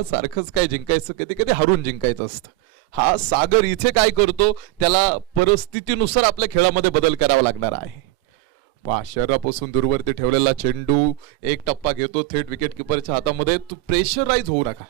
सारखंच काय जिंकायचं, कधी कधी हरून जिंकायचं असतं. हा सागर इथे काय करतो, त्याला परिस्थितीनुसार आपल्या खेळामध्ये बदल करावा लागणार आहे. शरीरापासून दूरवरती ठेवलेला चेंडू एक टप्पा घेतो थेट विकेट किपरच्या हातामध्ये. तू प्रेशराईज होऊ नका.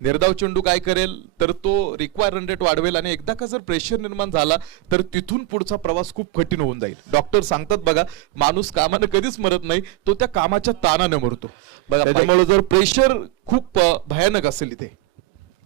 निर्धाव चेंडू काय करेल तर तो रिक्वायर रन रेट वाढवेल आणि एकदा का जर प्रेशर निर्माण झाला तर तिथून पुढचा प्रवास खूप कठीण होऊन जाईल. डॉक्टर सांगतात बघा, माणूस कामानं कधीच मरत नाही, तो त्या कामाच्या ताणाने मरतो. त्याच्यामुळे जर प्रेशर खूप भयानक असेल इथे.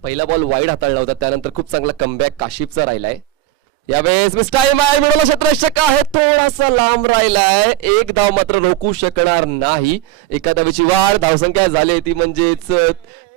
पहिला बॉल वाईड हाताळला होता, त्यानंतर खूप चांगला कमबॅक काशिफचा राहिलाय. यावेळेस मिस टाइम आहे. मिळवला क्षेत्ररक्षक आहे, थोडासा लांब राहिलाय. एक धाव मात्र रोखू शकणार नाही. एका धावेची वाढ. धावसंख्या झाली ती म्हणजेच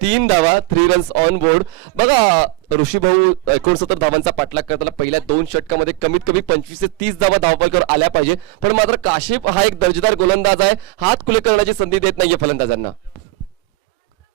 3 धावा, 3 रन्स ऑन बोर्ड. बघा ऋषी भाऊ 69 धावांचा पाठलाग करताना पहिल्या 2 षटकामध्ये कमीत कमी 25 ते 30 धावा धावपलकावर आल्या पाहिजे. पण मात्र काशिफ हा एक दर्जेदार गोलंदाज आहे. हात खुले करण्याची संधी देत नाहीये फलंदाजांना.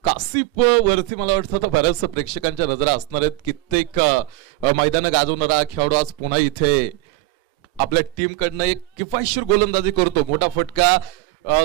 कासिफ वरती मला वाटतं आता बऱ्याच प्रेक्षकांच्या नजरा असणार आहेत. कित्येक मैदान गाजवणारा खेळाडू आज पुन्हा इथे आपल्या टीम कडनं एक किफायतशीर गोलंदाजी करतो. मोठा फटका.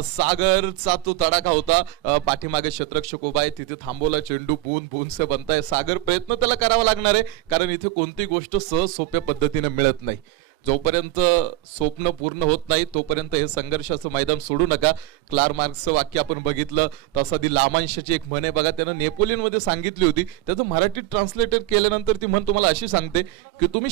सागरचा तो तडाखा होता. पाठीमागे क्षेत्ररक्षक उभा आहे, तिथे थांबवला चेंडू. बून से बनताय. सागर प्रयत्न त्याला करावा लागणार आहे, कारण इथे कोणती गोष्ट सहज सोप्या पद्धतीने मिळत नाही. जोपर्यंत स्वप्न पूर्ण होत नाही तोपर्यंत हे संघर्षाचं मैदान सोडू नका. क्लार्क मार्क्सचं वाक्य आपण बघितलं तसं ती लामांशाची एक म्हण आहे बघा, त्यानं नेपोलियन मध्ये सांगितली होती. त्याचं मराठीत ट्रान्सलेटर केल्यानंतर ती म्हण तुम्हाला अशी सांगते की तुम्ही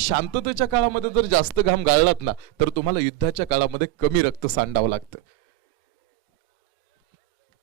शांततेच्या काळामध्ये जर जास्त घाम गाळलात ना तर तुम्हाला युद्धाच्या काळामध्ये कमी रक्त सांडावं लागतं.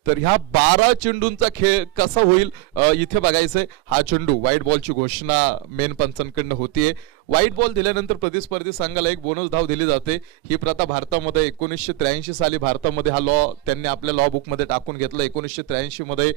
तर ह्या 12 चेंडूंचा खेळ कसा होईल इथे बघायचंय. हा चेंडू व्हाईट बॉलची घोषणा मेन पंचांकडनं होतीये. व्हाईट बॉल दिल्यानंतर प्रतिस्पर्धी संघाला एक बोनस धाव दिली जाते. ही प्रथा भारतामध्ये 1983 साली भारतामध्ये हा लॉ त्यांनी आपल्या लॉ बुक मध्ये टाकून घेतला. 1983 मध्ये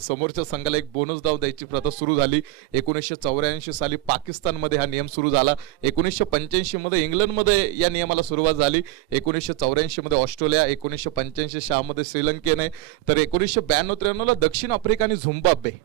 समोरच्या संघाला एक बोनस धाव द्यायची प्रथा सुरू झाली. 1984 साली पाकिस्तानमध्ये हा नियम सुरू झाला. 1985 मध्ये इंग्लंडमध्ये या नियमाला सुरुवात झाली. 1984 मध्ये ऑस्ट्रेलिया, 1985 मध्ये श्रीलंकेने, तर 1992-93 ला दक्षिण आफ्रिका आणि झिम्बाब्वे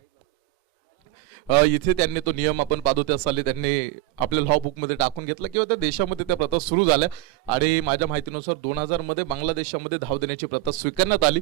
इथे त्यांनी तो नियम आपण पाहतो त्या साली त्यांनी आपल्या लॉ बुक मध्ये टाकून घेतला किंवा त्या देशामध्ये त्या प्रथा सुरू झाल्या. आणि माझ्या माहितीनुसार 2000 मध्ये बांगलादेशामध्ये धाव देण्याची प्रथा स्वीकारण्यात आली.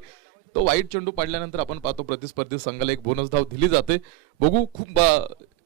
तो वाईट चेंडू पाडल्यानंतर आपण पाहतो प्रतिस्पर्धी संघाला एक बोनस धाव दिली जाते. बघू, खूप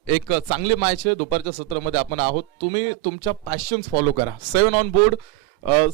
एक चांगली मॅच आहे. दुपारच्या सत्रामध्ये आपण आहोत. तुम्ही तुमच्या पॅशन्स फॉलो करा. 7 ऑन बोर्ड,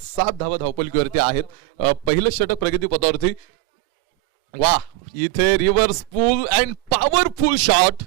7 धावा धावपलकीवरती आहेत. पहिलं षटक प्रगती पथावरती. वा, इथे reverse pool and powerful shot.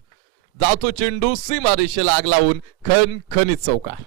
जातो चेंडू सीमा रेषेला आग लावून खणखणीत चौकार.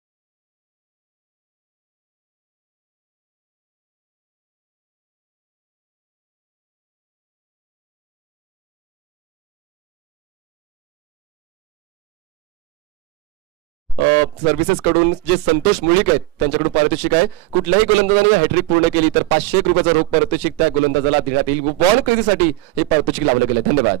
सर्व्हिसेस कडून जे संतोष मुळीक आहेत त्यांच्याकडून पारितोषिक आहे. कुठल्याही गोलंदाजाने हॅट्रिक पूर्ण केली तर 500 रुपयाचा रोख पारितोषिक त्या गोलंदाजाला देण्यात येईल. बॉल खरेदीसाठी हे पारितोषिक लावलं गेलं. धन्यवाद.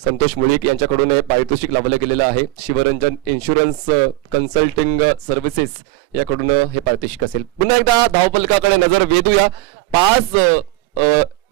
संतोष मुळीक यांच्याकडून हे पारितोषिक लावलं गेलेलं आहे. शिवरंजन इन्शुरन्स कन्सल्टिंग सर्व्हिसेस याकडून हे पारितोषिक असेल. पुन्हा एकदा धावफलकाकडे नजर वेधूया.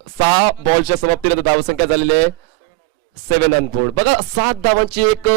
6 बॉलच्या समाप्तीनंतर धावसंख्या झालेली आहे 7 रन बोर्ड. बघा 7 धावांची एक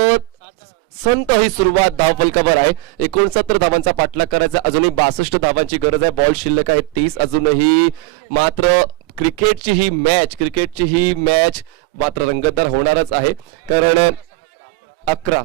संत ही सुरुवात धावफलकावर आहे. 69 धावांचा पाठलाग करायचा. अजूनही 62 धावांची गरज आहे. बॉल शिल्लक आहे 30 अजूनही. मात्र क्रिकेटची ही मॅच मात्र रंगतदार होणारच आहे, कारण 11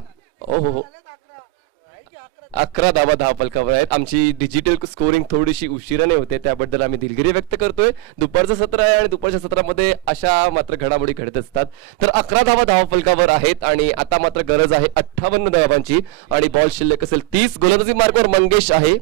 धावा धावफलकावर आहेत. आमची डिजिटल स्कोरिंग थोडीशी उशिराने होते, त्याबद्दल आम्ही दिलगिरी व्यक्त करतोय. दुपारचं सत्र आहे आणि दुपारच्या सत्रामध्ये अशा मात्र घडामोडी घडत असतात. तर 11 धावा धावफलकावर आहेत आणि आता मात्र गरज आहे 58 धावांची आणि बॉल शिल्लक असेल 30. गोलंदाजी मार्गावर मंगेश आहे.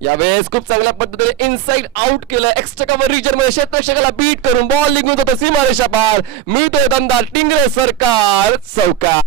यावेळेस खूप चांगल्या पद्धतीने इनसाइड आउट केलं. एक्स्ट्रा कव्हर रिजन मध्ये क्षेत्ररक्षकाला बीट करून बॉल निघून जातो सीमारेषा पार. मिळतोय दमदार टिंगरे सरकार चौकार.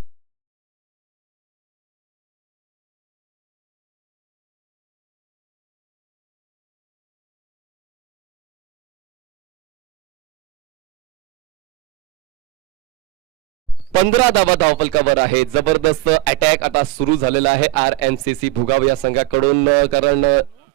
पंधरा धावा धावफलकावर आहे. जबरदस्त अटॅक आता सुरू झालेला आहे RMCC भुगाव या संघाकडून, कारण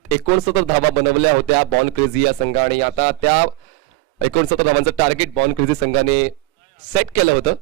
69 धावा बनवल्या होत्या बॉर्न क्रेझी या संघाने. आता त्या 69 धावांचं टार्गेट बॉर्न क्रेझी संघाने सेट केलं होतं.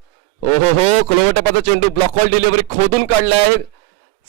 ओहो, क्लोवरटपाचा चेंडू ब्लॉक हॉल डिलिव्हरी खोदून काढलाय.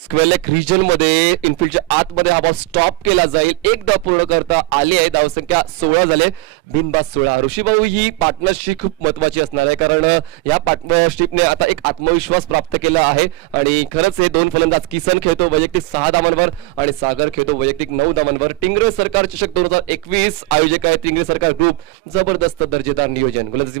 स्क्वेअर लेग रिजन मध्ये इनफिल्डच्या आतमध्ये हा बॉल स्टॉप केला जाईल. एक धाव पूर्ण करता आली आहे. धावसंख्या 16 झाले, बिनबाद 16. ऋषीभाऊ, ही पार्टनरशिप खूप महत्वाची असणार आहे, कारण या पार्टनरशिपने आता एक आत्मविश्वास प्राप्त केला आहे. आणि खरंच हे दोन फलंदाज, किसन खेळतो वैयक्तिक 6 धावांवर आणि सागर खेळतो वैयक्तिक 9 धावांवर. टिंगरे सरकार चषक 2021 आयोजक आहे टिंगरे सरकार ग्रुप. जबरदस्त दर्जेदार नियोजन. गोलंदाजी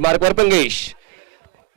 मार्गवर पंगेश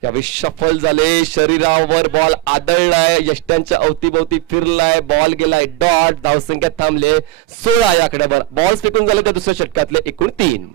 यावेळी सफल झाले. शरीरावर बॉल आदळलाय, यष्ट्यांच्या अवतीभोवती फिरलाय, बॉल गेलाय डॉट. धावसंख्या थांबले 16 या आकड्यावर. बॉल फेकून झाले त्या दुसऱ्या षटकातले एकूण 3.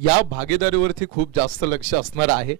या भागीदारीवरती खूप जास्त लक्ष असणार आहे,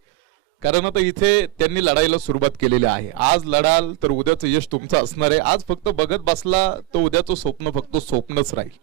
कारण आता इथे त्यांनी लढाईला सुरुवात केलेली आहे. आज लढाल तर उद्याचं यश तुमचं असणार आहे. आज फक्त बघत बसला तर उद्याचं स्वप्न फक्त स्वप्नच राहील.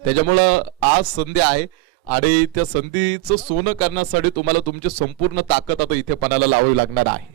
त्याच्यामुळं आज संधी आहे आणि त्या संधीचं सोनं करण्यासाठी तुम्हाला तुमची संपूर्ण ताकद आता इथे पणाला लावावी लागणार आहे.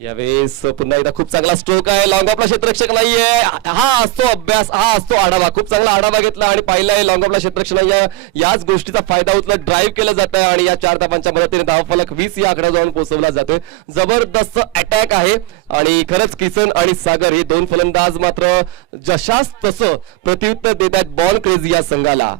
यावेळेस पुन्हा एकदा खूप चांगला स्ट्रोक आहे. लॉंग ऑफला क्षेत्ररक्षक नाहीये. हा असतो अभ्यास, हा असतो आढावा. खूप चांगला आढावा घेतला आणि पाहिलाय लॉंग ऑफला क्षेत्ररक्षक नाहीये. याच गोष्टीचा फायदा उचलत ड्राईव्ह केलं जात आहे आणि या 4 धावांच्या मदतीने धावफलक 20 या आकडा जाऊन पोहोचवला जातोय. जबरदस्त अटॅक आहे आणि खरंच किसन आणि सागर हे दोन फलंदाज मात्र जशास तसं प्रत्युत्तर देत आहेत बॉल क्रेझी या संघाला.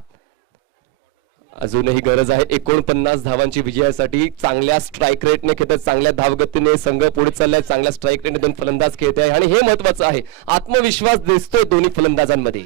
अजूनही गरज आहे 49 धावांची विजयासाठी. चांगल्या स्ट्राईक रेटने खेळतात, चांगल्या धावगतीने संघ पुढे चाललाय. चांगल्या स्ट्राईक रेटने दोन फलंदाज खेळत आहे आणि हे महत्वाचं आहे. आत्मविश्वास दिसतोय दोन्ही फलंदाजांमध्ये.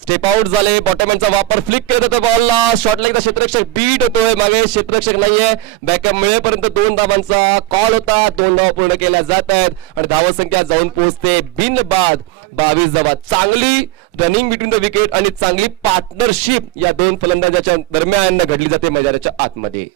स्टेप आउट झाले. बॉटमॅनचा वापर फ्लिक केला जातो बॉलला. शॉर्ट लेगचा क्षेत्ररक्षक बीट होतोय. मागे क्षेत्ररक्षक नाहीये. बॅकअप मिळेपर्यंत 2 धावांचा कॉल होता. 2 धावा पूर्ण केल्या जात आहेत आणि धावसंख्या जाऊन पोहोचते बिनबाद 22 धावा. चांगली रनिंग बिटवीन द विकेट आणि चांगली पार्टनरशिप या दोन फलंदाजाच्या दरम्यान घडली जाते मैदानाच्या आतमध्ये.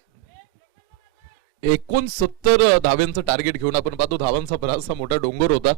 69 धाव्यांचं टार्गेट घेऊन आपण पाहतो. धावांचा बराचसा मोठा डोंगर होता.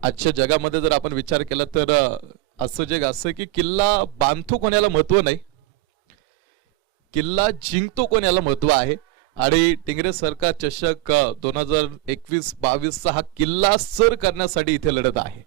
आजच्या जगामध्ये जर आपण विचार केला तर असं जग असं की किल्ला बांधतो कोणाला महत्व नाही, किल्ला जिंकतो कोणाला महत्व आहे. आणि टिंगरे सरकार चषक 2021-22 हा किल्ला सर करण्यासाठी इथे लढत आहे.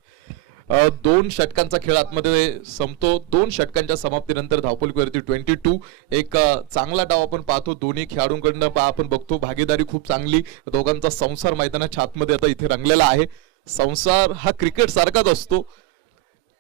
2 षटकांचा खेळ आतमध्ये संपतो. 2 षटकांच्या समाप्तीनंतर धावफलकावरती 22. एक चांगला डाव आपण पाहतो. दोन्ही खेळाडूंकडनं आपण बघतो भागीदारी खूप चांगली. दोघांचा संसार मैदानाच्या आतमध्ये आता इथे रंगलेला आहे. संसार हा क्रिकेट सारखाच असतो.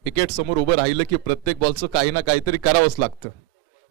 विकेट समोर उभं राहिलं की प्रत्येक बॉलचं काही ना काहीतरी करावंच लागतं.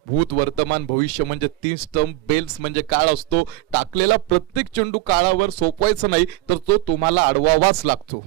भूत, वर्तमान, भविष्य म्हणजे 3 स्टंप. बेल्स म्हणजे काळ असतो. टाकलेला प्रत्येक चेंडू काळावर सोपवायचा नाही तर तो तुम्हाला अडवावाच लागतो.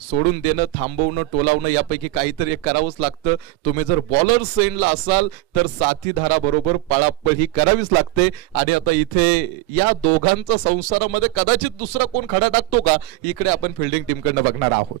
सोडून देणं, थांबवणं, टोलावणं यापैकी काहीतरी एक करावंच लागतं. तुम्ही जर बॉलर सेंडला असाल तर साथीदारा बरोबर पळापळ ही करावीच लागते. आणि आता इथे या दोघांचा संसारामध्ये कदाचित दुसरा कोण खडा टाकतो का, इकडे आपण फिल्डिंग टीमकडनं बघणार आहोत.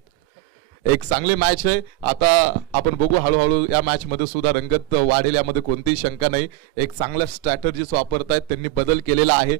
एक चांगली मॅच आहे. आता आपण बघू हळूहळू या मॅच मध्ये सुद्धा रंगत वाढेल यामध्ये कोणतीही शंका नाही. एक चांगल्या स्ट्रॅटर्जीज वापरतायत, त्यांनी बदल केलेला आहे.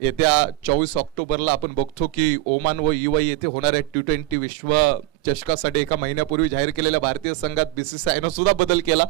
येत्या 24 ऑक्टोबरला आपण बघतो की ओमान व UAE येथे होणाऱ्या T20 विश्व चषकासाठी एका महिन्यापूर्वी जाहीर केलेल्या भारतीय संघात BCCI सुद्धा बदल केला.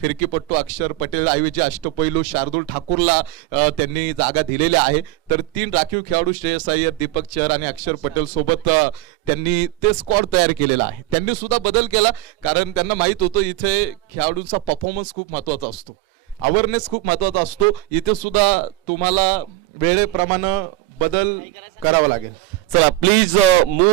फिरकीपट्टू अक्षर पटेल ऐवजी अष्टपैलू शार्दूल ठाकूरला त्यांनी जागा दिलेली आहे. तर 3 राखीव खेळाडू श्रेयस अय्यर, दीपक चहर आणि अक्षर पटेल सोबत त्यांनी ते स्क्वॉड तयार केलेला आहे. त्यांनी सुद्धा बदल केला कारण त्यांना माहित होतं इथे खेळाडूंचा परफॉर्मन्स खूप महत्वाचा असतो, अवेअरनेस खूप महत्वाचा असतो. इथे सुद्धा तुम्हाला वेळेप्रमाणे बदल करावा लागेल. चला प्लीज मूव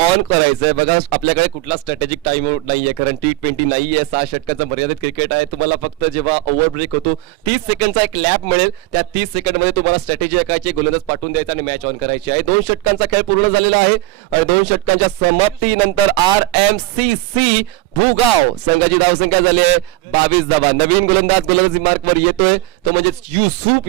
ऑन करायचंय. बघा आपल्याकडे कुठला स्ट्रॅटेजिक टाइम नाहीये कारण T20 नाहीये. 6 षटकांचं मर्यादित क्रिकेट आहे. तुम्हाला फक्त जेव्हा ओव्हर ब्रेक होतो 30 सेकंडचा एक लॅप मिळेल. त्या 30 सेकंड मध्ये तुम्हाला स्ट्रॅटेजी आखायची, गोलंदाज पाठवून द्यायचा आणि मॅच ऑन करायची आहे. 2 षटकांचा खेळ पूर्ण झालेला आहे आणि 2 षटकांच्या समाप्तीनंतर RMCC भूगाव संघाची धावसंख्या झाली आहे 22 धावा. नवीन गोलंदाजी मार्कवर येतोय तो म्हणजे युसूफ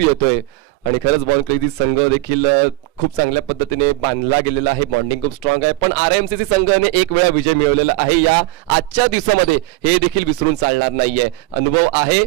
येतोय आणि खरंच बॉल खरेदी संघ देखील खूप चांगल्या पद्धतीने बांधला गेलेला आहे. बॉन्डिंग खूप स्ट्रॉंग आहे. पण RMCC संघाने एक वेळा विजय मिळवलेला आहे या आजच्या दिवसामध्ये, हे देखील विसरून चालणार नाहीये. अनुभव आहे,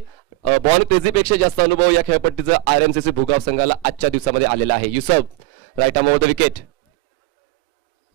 बॉल क्रेझीपेक्षा जास्त अनुभव या खेळपट्टीचा RMCC भूगाव संघाला आजच्या दिवसामध्ये आलेला आहे. Yusuf right arm over the wicket,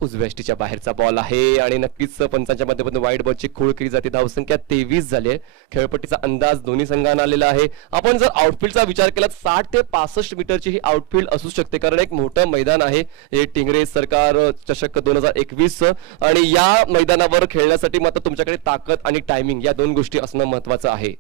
उजव्या यष्टीच्या बाहेरचा बॉल आहे आणि नक्कीच पंचांच्या माध्यमातून वाईड बॉलची खोळ केली जाते. धावसंख्या 23 झाली आहे. खेळपट्टीचा अंदाज दोन्ही संघांना आलेला आहे. आपण जर आउटफील्डचा विचार केला 60 ते 65 मीटरची ही आउटफील्ड असू शकते कारण एक मोठं मैदान आहे हे टिंगरे सरकार चषक 2021 आणि या मैदानावर खेळण्यासाठी मात्र तुमच्याकडे ताकद आणि टायमिंग या 2 गोष्टी असणं महत्वाचं आहे.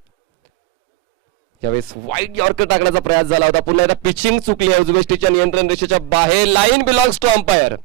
यावेळेस वाईड यॉर्कर टाकण्याचा प्रयास झाला होता. पुन्हा एकदा पिचिंग चुकली आहे उजव्या यष्टीच्या नियंत्रण रेषेच्या बाहेर. Line belongs to umpire.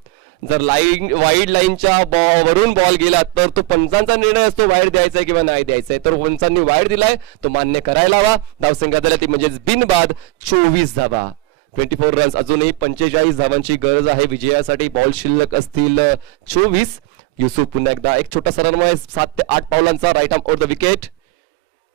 जर लाईन वाईड लाईनच्या वरून बॉल गेला तर तो पंचांचा निर्णय असतो वाईड द्यायचा किंवा नाही द्यायचा. तर पंचांनी वाईड दिलाय तो मान्य करायला हवा. धावसंख्या झाली ती म्हणजेच बिनबाद 24 धावा. 24 रन्स. अजूनही 45 धावांची गरज आहे विजयासाठी. बॉल शिल्लक असतील 24. युसूफ पुन्हा एकदा एक छोटासा रन आहे 7 ते 8 पावलांचा. Right arm over the wicket.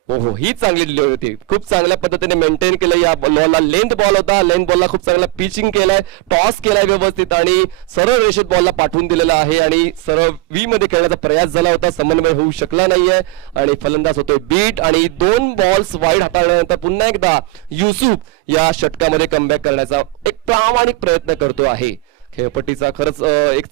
हो ही चांगली डिलिव्हरी होती. खूप चांगल्या पद्धतीने मेंटेन केलं या बॉलला. लेंथ बॉल होता. लेंथ बॉलला खूप चांगला पिचिंग केलाय, टॉस केलाय व्यवस्थित आणि सरळ रेषेत बॉलला पाठवून दिलेला आहे आणि सरळ V मध्ये खेळण्याचा प्रयास झाला होता. समन्वय होऊ शकला नाहीये आणि फलंदाज होतोय बीट आणि 2 बॉल्स वाईड हाताळल्यानंतर पुन्हा एकदा युसूफ या षटकामध्ये कमबॅक करण्याचा एक प्रामाणिक प्रयत्न करतो आहे. खेळपट्टीचा खरंच एक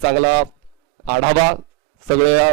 चांगला आढावा सगळ्या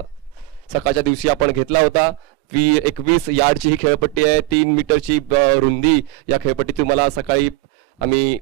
सकाळच्या दिवशी आपण घेतला होता. 21 यार्डची ही खेळपट्टी आहे. 3 मीटरची रुंदी या खेळपट्टी तुम्हाला सकाळी आम्ही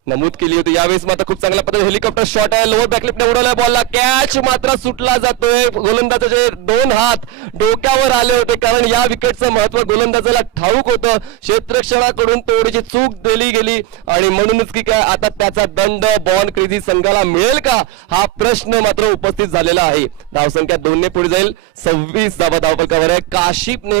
नमूद केली होती. यावेळेस मात्र खूप चांगल्या पद्धतीने हेलिकॉप्टर शॉट आहे. लोअर बॅकलिपने उडवलाय बॉलला. कॅच मात्र सुटला जातोय. गोलंदाजाचे 2 हात डोक्यावर आले होते कारण या विकेटचं महत्व गोलंदाजाला ठाऊक होतं. क्षेत्ररक्षणाकडून थोडीशी चूक दिली गेली आणि म्हणूनच की काय आता त्याचा दंड बॉन क्रेझी संघाला मिळेल का हा प्रश्न मात्र उपस्थित झालेला आहे. धावसंख्या 2 ने पुढे जाईल. 26 धावा धावफलकावर आहे. काशिफने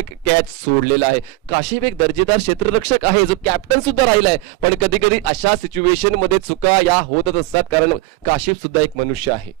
कॅच सोडलेला आहे. काशिफ एक दर्जेदार क्षेत्ररक्षक आहे जो कॅप्टन सुद्धा राहिलाय पण कधी कधी अशा सिच्युएशन मध्ये चुका या होतच असतात कारण काशिफ सुद्धा एक मनुष्य आहे.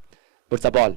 पुढचा बॉल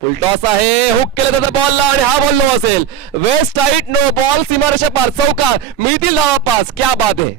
फुल टॉस आहे. हुक केलं जातं बॉलला आणि हा बॉल नो असेल. Waist height no ball. सीमारेषा पार चौकार. मिळतील धावा 5. क्या बात आहे.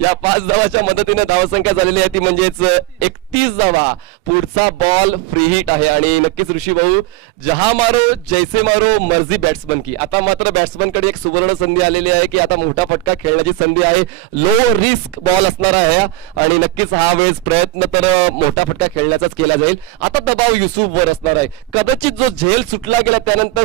या 5 धावाच्या मदतीने धावसंख्या झालेली आहे ती म्हणजेच 31 धावा. पुढचा बॉल फ्री हिट आहे आणि नक्कीच ऋषी भाऊ जहा मारो जैसे मारो मर्जी बॅट्समन की. आता मात्र बॅट्समन कडे एक सुवर्ण संधी आलेली आहे की आता मोठा फटका खेळण्याची संधी आहे. लो रिस्क बॉल असणार आहे आणि नक्कीच हा वेळेस प्रयत्न तर मोठा फटका खेळण्याचाच केला जाईल. आता दबाव युसूफ वर असणार आहे. कदाचित जो झेल सुटला गेला त्यानंतर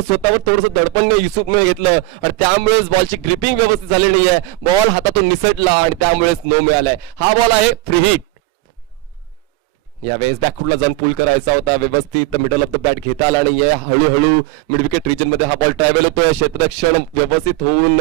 स्वतःवर थोडंसं दडपण युसूफने घेतलं आणि त्यामुळेच बॉलची ग्रिपिंग व्यवस्थित झाली नाहीये. बॉल हातातून निसटला आणि त्यामुळेच नो मिळालाय. हा बॉल आहे फ्री हिट. यावेळेस बॅकफुटला जाऊन पुल करायचा होता. व्यवस्थित मिडल ऑफ द बॅट घेता आला नाहीये. हळूहळू मिड विकेट रिजन मध्ये हा बॉल ट्रॅव्हल होतोय. क्षेत्ररक्षण व्यवस्थित होऊन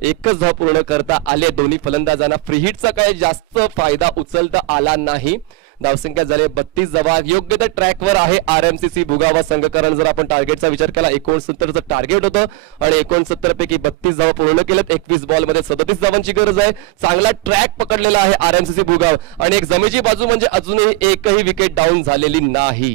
एकच धाव पूर्ण करता आले दोन्ही फलंदाजांना. फ्री हिटचा काही जास्त फायदा उचलता आला नाही. धावसंख्या झाली 32 धावा. योग्य त्या ट्रॅकवर आहे RMCC भुगावा संघ कारण जर आपण टार्गेटचा विचार केला 69चं टार्गेट होतं आणि 69 पैकी 32 धावा पूर्ण केल्यात. 21 बॉल मध्ये 37 धावांची गरज आहे. चांगला ट्रॅक पकडलेला आहे RMCC भुगाव आणि एक जमेची बाजू म्हणजे अजूनही एकही विकेट डाऊन झालेली नाही.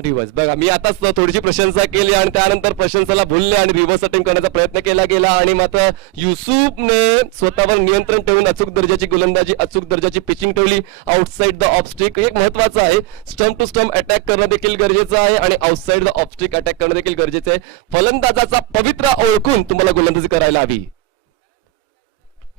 रिव्हर्स बघा मी आताच थोडीशी प्रशंसा केली आणि त्यानंतर प्रशंसाला भुलले आणि रिव्हर्स अटेम्प्ट करण्याचा प्रयत्न केला गेला आणि मात्र युसूफने स्वतःवर नियंत्रण ठेवून अचूक दर्जाची गोलंदाजी अचूक दर्जाची पिचिंग ठेवली. आउटसाइड द ऑफ स्टिक एक महत्वाचं आहे. स्टंप टू स्टंप अटॅक करणं देखील गरजेचं आहे आणि outside the of stick attack करणं देखील गरजेचं आहे. फलंदाजाचा पवित्रा ओळखून तुम्हाला गोलंदाजी करायला हवी.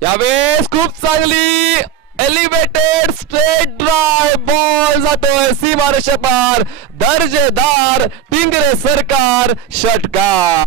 यावेळेस खूप चांगली एलिव्हेटेड स्ट्रेट ड्राय बॉल जातोय सीमारेषे पार. दर्जेदार टिंगरे सरकार षटकार.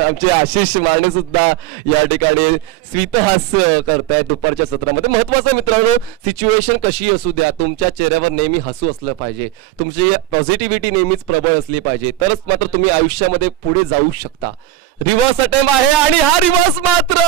आमचे आशिष माने सुद्धा या ठिकाणी स्मितहास्य करतायत दुपारच्या सत्रामध्ये. महत्वाचं मित्रांनो, सिच्युएशन कशी असू द्या, तुमच्या चेहऱ्यावर नेहमी हसू असलं पाहिजे, तुमची पॉझिटिव्हिटी नेहमीच प्रबळ असली पाहिजे, तरच मात्र तुम्ही आयुष्यामध्ये पुढे जाऊ शकता. रिव्हर्स अटेम्प्ट आहे आणि हा रिव्हर्स मात्र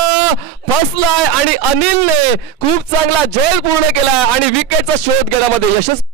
फसलाय आणि अनिलने खूप चांगला झेल पूर्ण केलाय आणि विकेटचा शोध घेण्यामध्ये यशस्वी.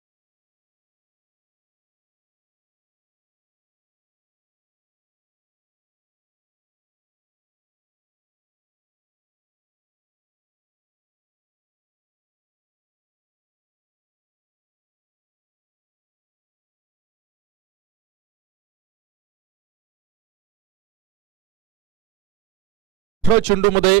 चेंडूमध्ये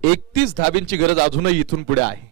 31 धाबींची गरज अजूनही इथून पुढे आहे.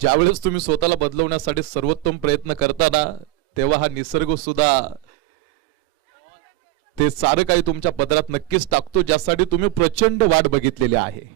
ज्यावेळेस तुम्ही स्वतःला बदलवण्यासाठी सर्वोत्तम प्रयत्न करताना, तेव्हा हा निसर्ग सुद्धा ते सारं काही तुमच्या पदरात नक्कीच टाकतो, ज्यासाठी तुम्ही प्रचंड वाट बघितलेली आहे.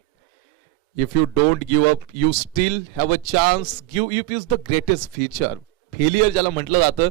If you don't give up, you still have a chance. Give up is the greatest feature. Failure ज्याला म्हटलं जातं.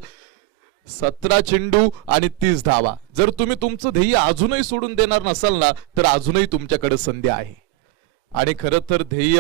17 चेंडू आणि 30 धावा. जर तुम्ही तुमचं ध्येय अजूनही सोडून देणार नसाल ना, तर अजूनही तुमच्याकडे संधी आहे. आणि खरं तर ध्येय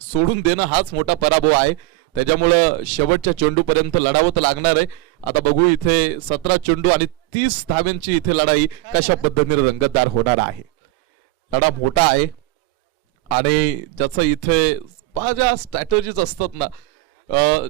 सोडून देणं हाच मोठा पराभव आहे. त्याच्यामुळं शेवटच्या चेंडूपर्यंत लढावं तर लागणार आहे. आता बघू इथे 17 चेंडू आणि 30 धाव्यांची इथे लढाई कशा पद्धतीने रंगतदार होणार आहे. लढा मोठा आहे आणि ज्याचा इथे ज्या स्ट्रॅटेजीज असतात ना,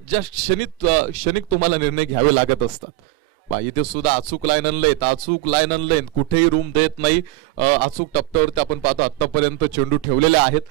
ज्या क्षणिक तुम्हाला निर्णय घ्यावे लागत असतात. इथे सुद्धा अचूक लाईन आणलंय, कुठेही रूम देत नाही. अचूक टप्प्यावरती आपण पाहतो आतापर्यंत चेंडू ठेवलेले आहेत.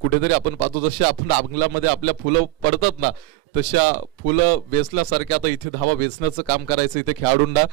कुठेतरी आपण पाहतो जसे आपण अंगलामध्ये आपल्या फुलं पडतात ना, तशा फुलं वेचल्यासारखे आता इथे धावा वेचण्याचं काम करायचं इथे खेळाडूंना.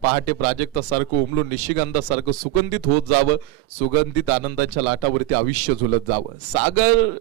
पहाटे प्राजक्तासारखं उमलून निशिगंधासारखं सुगंधित होत जावं, सुगंधित आनंदाच्या लाटावरती आयुष्य झुलत जावं. सागर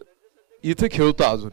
इथे खेळतो अजून.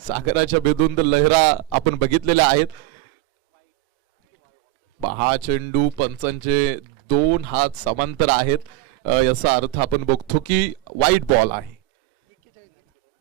सागराच्या बेधुंद लहरा आपण बघितलेल्या आहेत. हा चेंडू पंचांचे 2 हात समांतर आहेत. याचा अर्थ आपण बघतो की वाईट बॉल आहे.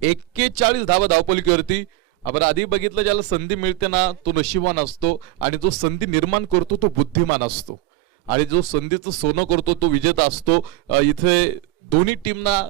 41 धावा धावपलिकेवरती. आपण आधी बघितलं, ज्याला संधी मिळते ना तो नशिबान असतो आणि जो संधी निर्माण करतो तो बुद्धिमान असतो आणि जो संधीचं सोनं करतो तो विजेता असतो. इथे दोन्ही टीमना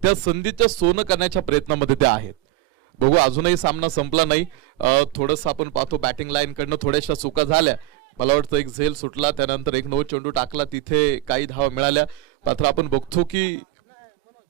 त्या संधीचं सोनं करण्याच्या प्रयत्नामध्ये ते आहेत. बघू, अजूनही सामना संपला नाही. थोडस आपण पाहतो बॅटिंग लाईन कडनं थोड्याशा चुका झाल्या. मला वाटतं एक झेल सुटला, त्यानंतर एक 9 चेंडू टाकला, तिथे काही धावा मिळाल्या. मात्र आपण बघतो की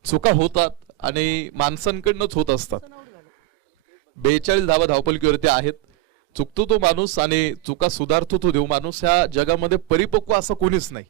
चुका होतात आणि माणसांकडनंच होत असतात. 42 धावा धावपलकीवरती आहेत. चुकतो तो माणूस आणि चुका सुधारतो तो देव माणूस. ह्या जगामध्ये परिपक्व असं कोणीच नाही.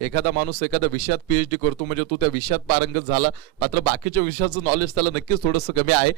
एखादा माणूस एखाद्या विषयात PhD करतो म्हणजे तो त्या विषयात पारंगत झाला, मात्र बाकीच्या विषयाचं नॉलेज त्याला नक्कीच थोडंसं कमी आहे.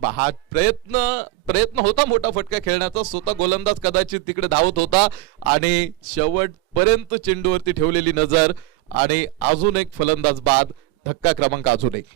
हा प्रयत्न होता मोठा फटका खेळण्याचा. स्वतः गोलंदाज कदाचित तिकडे धावत होता आणि शेवटपर्यंत चेंडूवरती ठेवलेली नजर आणि अजून एक फलंदाज बाद. धक्का क्रमांक अजून एक.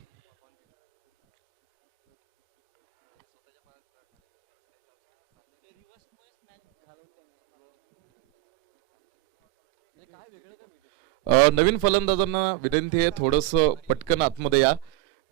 नवीन फलंदाजांना विनंती आहे थोडंसं पटकन आतमध्ये या,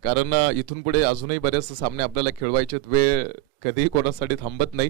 कारण इथून पुढे अजूनही बरेचसे सामने आपल्याला खेळवायचे. वेळ कधीही कोणासाठी थांबत नाही.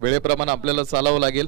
वेळेप्रमाणे आपल्याला चालावं लागेल.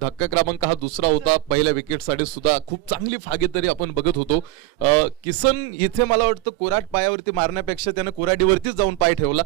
धक्का क्रमांक हा दुसरा होता. पहिल्या विकेटसाठी सुद्धा खूप चांगली फागेदारी आपण बघत होतो. किसन इथे मला वाटतं कोराट पायावरती मारण्यापेक्षा त्यानं कोराडीवरतीच जाऊन पाय ठेवला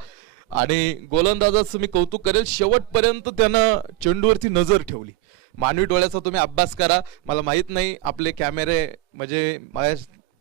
आणि गोलंदाजाचं मी कौतुक करेल, शेवटपर्यंत त्यानं चेंडूवरती नजर ठेवली. मानवी डोळ्याचा तुम्ही अभ्यास करा. मला माहित नाही आपले कॅमेरे म्हणजे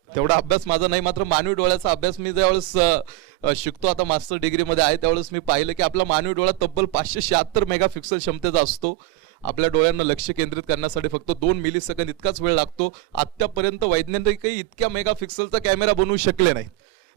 तेवढा अभ्यास माझा नाही, मात्र मानवी डोळ्याचा अभ्यास मी ज्यावेळेस शिकतो आता मास्टर डिग्रीमध्ये आहे त्यावेळेस मी पाहिलं की आपला मानवी डोळा तब्बल 576 मेगापिक्सल क्षमतेचा असतो. आपल्या डोळ्यांना लक्ष केंद्रित करण्यासाठी फक्त 2 मिलीसेकंद इतकाच वेळ लागतो. आतापर्यंत वैज्ञानिकही इतक्या मेगापिक्सलचा कॅमेरा बनवू शकले नाही.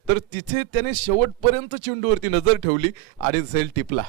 तर तिथे त्याने शेवटपर्यंत चेंडूवरती नजर ठेवली आणि झेल टिपला.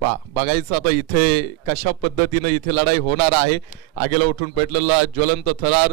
बघायचं आता इथे कशा पद्धतीनं इथे लढाई होणार आहे. आगेला उठून पेटलेला ज्वलंत थरार,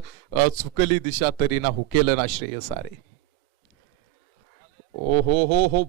चुकली दिशा तरी ना हुकेल ना श्रेय सारे. ओ हो हो हो,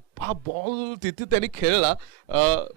बॉल तिथे त्यांनी खेळला,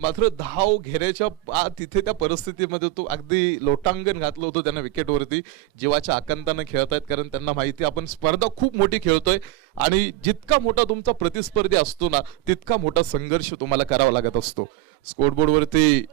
मात्र धाव घेण्याच्या तिथे त्या परिस्थितीमध्ये तो अगदी लोटांगण घातलं होतं त्यांना विकेटवरती. जीवाच्या आकांतानं खेळतायत, कारण त्यांना माहिती आपण स्पर्धा खूप मोठी खेळतोय आणि जितका मोठा तुमचा प्रतिस्पर्धी असतो ना तितका मोठा संघर्ष तुम्हाला करावा लागत असतो. स्कोरबोर्ड वरती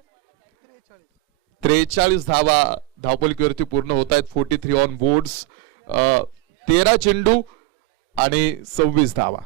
43 धावा धावपलकीवरती पूर्ण होत आहेत. 43 ऑन बोर्ड्स. 13 चेंडू आणि 26 धावा.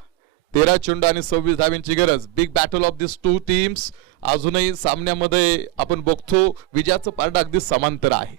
13 चेंडू आणि 26 धावांची गरज. Big battle of this two teams. अजूनही सामन्यामध्ये आपण बघतो विजयाचं पारडं अगदी समांतर आहे.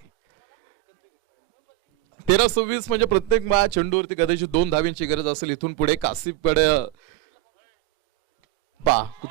13-26 म्हणजे प्रत्येक चेंडूवरती कदाचित 2 धावांची गरज असेल. इथून पुढे कासिफकडे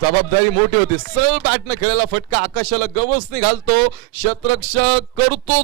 जबाबदारी मोठी होती. सरळ बॅटनं खेळायला फटका आकाशाला गवसनी घालतो. शतरक्षक करतो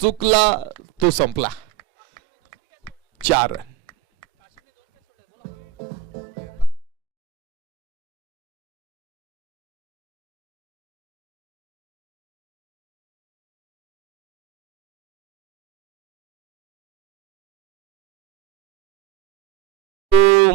चुकला तो संपला. 4 रन.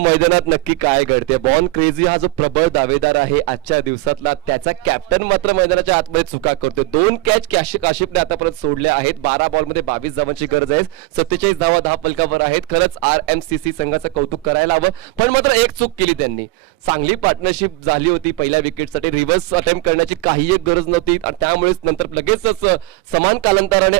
मैदानात नक्की काय घडते. बॉर्न क्रेझी हा जो प्रबळ दावेदार आहे आजच्या दिवसातला, त्याचा कॅप्टन मात्र मैदानाच्या आतमध्ये चुका करतोय. 2 कॅच काशिफने आतापर्यंत सोडल्या आहेत. 12 बॉलमध्ये 22 धावांची गरज आहे. 47 धावा धावफलकावर आहेत. खरंच RMCC संघाचं कौतुक करायला हवं, पण मात्र एक चूक केली त्यांनी. चांगली पार्टनरशिप झाली होती पहिल्या विकेटसाठी. रिव्हर्स अटेम्प्ट करण्याची काही एक गरज नव्हती आणि त्यामुळेच नंतर लगेचच समान कालांतराने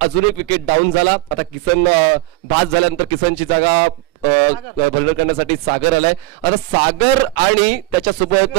अजून एक विकेट डाऊन झाला. आता किसन बाद झाल्यानंतर किसनची जागा भरणं करण्यासाठी सागर आलाय. आता सागर आणि त्याच्यासोबत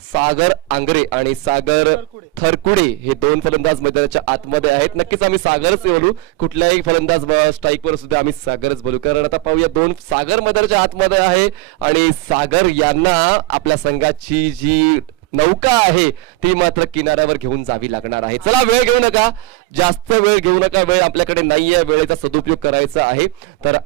सागर आंग्रे आणि सागर थरकुडे हे 2 फलंदाज मैदानाच्या आतमध्ये आहेत. नक्कीच आम्ही सागरच बोलू. कुठल्याही फलंदाज स्ट्राईकवर सुद्धा आम्ही सागरच बोलू, कारण आता पाहूया 2 सागर मैदानाच्या आतमध्ये आहे आणि सागर यांना आपल्या संघाची जी नौका आहे ती मात्र किनाऱ्यावर घेऊन जावी लागणार आहे. चला, वेळ घेऊ नका, जास्त वेळ घेऊ नका. वेळ आपल्याकडे नाहीये, वेळेचा सदुपयोग करायचा आहे. तर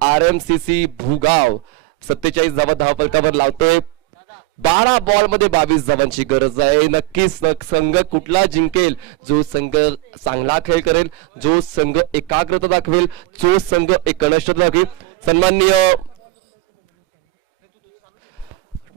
RMCC भूगाव 47 धावा धावफलकावर लावतोय. 12 बॉलमध्ये 22 धावांची गरज आहे. नक्कीच संघ कुठला जिंकेल? जो संघ चांगला खेळ करेल, जो संघ एकाग्रता दाखवेल, जो संघ एकनिष्ठता दाखवेल. सन्माननीय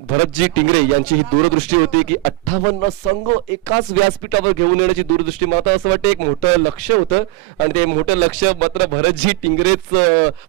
भरतजी टिंगरे यांची ही दूरदृष्टी होती की 58 संघ एकाच व्यासपीठावर घेऊन येण्याची दूरदृष्टी. मला तर असं वाटतं एक मोठं लक्ष होतं आणि ते मोठं लक्ष मात्र भरतजी टिंगरेच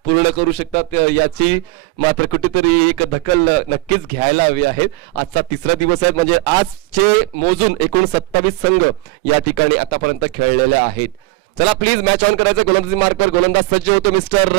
पूर्ण करू शकतात. याची मात्र कुठेतरी एक दखल नक्कीच घ्यायला हवी आहे. आजचा 3रा दिवस आहे, म्हणजे आजचे मोजून एकूण 27 संघ या ठिकाणी आतापर्यंत खेळलेले आहेत. चला प्लीज मॅच ऑन करायचं. गोलंदाजी मार्कवर गोलंदाज सज्ज होतो. मिस्टर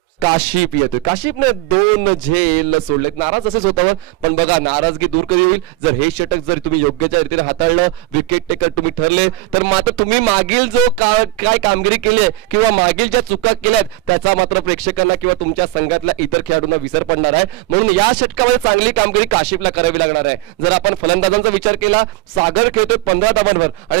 काशिप येतोय. काशिपने 2 झेल सोडलेत. नाराज असेच होतावर, पण बघा नाराजगी दूर कधी होईल जर हे षटक जर तुम्ही योग्यच्या रीतीने हाताळलं, विकेट टेकर तुम्ही ठरले, तर मात्र तुम्ही मागील जो काय कामगिरी केली आहे किंवा मागील ज्या चुका केल्यात त्याचा मात्र प्रेक्षकांना किंवा तुमच्या संघातल्या इतर खेळाडूंना विसर पडणार आहे. म्हणून या षटकामध्ये चांगली कामगिरी काशिपला करावी लागणार आहे. जर आपण फलंदाजांचा विचार केला, सागर खेळतोय 15 धावांवर आणि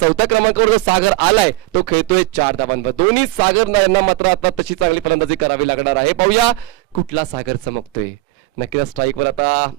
चौथ्या क्रमांकावर जो सागर आलाय तो खेळतोय 4 धावांवर. दोन्ही सागर यांना मात्र आता तशी चांगली फलंदाजी करावी लागणार आहे. पाहूया कुठला सागर चमकतोय. नक्कीच स्ट्राईकवर आता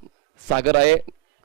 सागर आहे,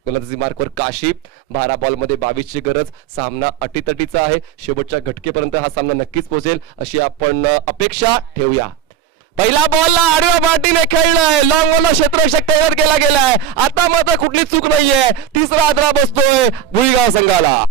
गोलंदाजी मार्कवर काशिप. 12 बॉलमध्ये 22 ची गरज. सामना अटीतटीचा आहे. शेवटच्या घटकेपर्यंत हा सामना नक्कीच पोहोचेल अशी आपण अपेक्षा ठेवूया. पहिला बॉलला आडव्या पाठीने खेळलाय, लॉंग बॉलला क्षेत्ररक्षक तयार केला गेलाय. आता मात्र कुठली चूक नाहीये. तिसरा आदरा बसतोय भुईगाव संघाला.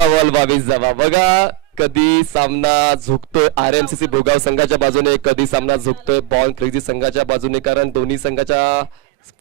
बॉल 22 धावा. बघा कधी सामना झुकतोय RMCC भोगाव संघाच्या बाजूने, कधी सामना झुकतोय बॉन क्रेझी संघाच्या बाजूने, कारण दोन्ही संघाच्या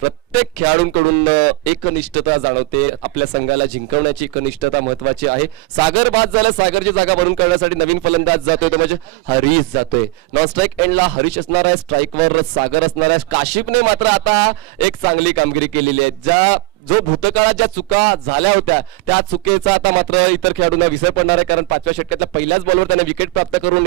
प्रत्येक खेळाडूंकडून एकनिष्ठता जाणवते. आपल्या संघाला जिंकवण्याची एकनिष्ठता महत्वाची आहे. सागर बाद झाला, सागरची जागा भरून करण्यासाठी नवीन फलंदाज जातोय तो म्हणजे हरीश जातोय. नॉन स्ट्राईक एंडला हरीश असणार आहे, स्ट्राईकवर सागर असणार आहे. काशिपने मात्र आता एक चांगली कामगिरी केलेली आहे. जो भूतकाळात ज्या चुका झाल्या होत्या त्या चुकीचा आता मात्र इतर खेळाडूंना विसर पडणार आहे, कारण 5व्या षटकातल्या पहिल्याच बॉलवर त्याने विकेट प्राप्त करून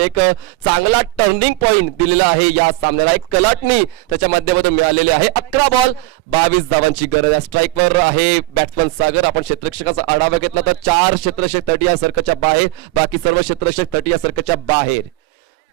एक चांगला टर्निंग पॉइंट दिलेला आहे या सामन्याला. एक कलाटणी त्याच्या माध्यमातून मिळालेली आहे. 11 बॉल 22 धावांची गरज आहे. स्ट्राईकवर आहे बॅट्समन सागर. आपण क्षेत्ररक्षकाचा आढावा घेतला तर 4 क्षेत्ररक्षक 30 या सर्कलच्या बाहेर, बाकी सर्व क्षेत्ररक्षक 30 या सर्कलच्या बाहेर.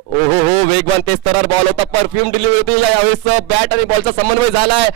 ओहो हो, वेगवान तेज तरार बॉल होता. परफ्यूम डिलिव्हरी होती. यावेळेस बॅट आणि बॉलचा समन्वय झालाय.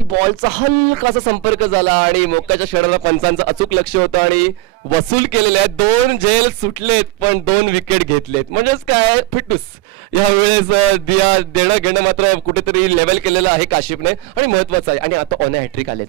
बॉलचा हलकासा संपर्क झाला आणि मोक्याच्या षडाला पंचांचं अचूक लक्ष होतं आणि वसूल केलेले आहेत. 2 झेल सुटलेत पण 2 विकेट घेतलेत. म्हणजेच काय फिटनेस यावेळेस देणं घेणं मात्र कुठेतरी लेवल केलेलं आहे काशिपने आणि महत्वाचं आहे. आणि आता ऑन हॅट्रिक आलेत.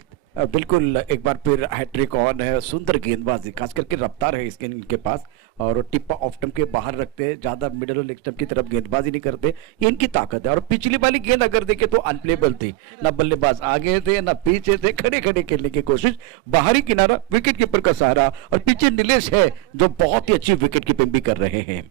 बिल्कुल एक बार फिर हैट्रिक ऑन है. सुंदर गेंदबाजी, खास करके रफ्तार है इसके इनके पास, और टिप ऑफ स्टंप के बाहर रखते हैं, ज्यादा मिडल और लेग स्टंप की तरफ गेंदबाजी नहीं करते. ये इनकी ताकत है. और पिछली वाली गेंद अगर देखे तो अनप्लेबल थी, ना बल्लेबाज आगे थे ना पीछे थे, खड़े खड़े खेलने की कोशिश. बाहरी किनारा, विकेट कीपर का सहारा, और पीछे नीलेश है जो बहुत ही अच्छी विकेट कीपिंग भी कर रहे हैं.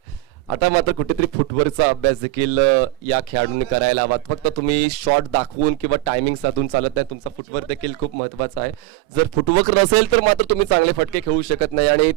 आता मात्र कुठेतरी फुटवर्कचा अभ्यास देखील या खेळाडूंनी करायला हवा. फक्त तुम्ही शॉट दाखवून किंवा टायमिंग साधून चालत नाही. तुमचा फुटवर्क देखील खूप महत्वाचा आहे. जर फुटवर्क नसेल तर मात्र तुम्ही चांगले फटके खेळू शकत नाही. आणि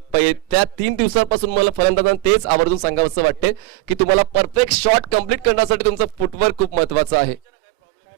त्या 3 दिवसांपासून मला फलंदाजांना तेच आवर्जून सांगावं असं वाटते की तुम्हाला परफेक्ट शॉट कंप्लीट करण्यासाठी तुमचं फुटवर्क खूप महत्वाचं आहे.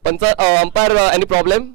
Umpire any problem?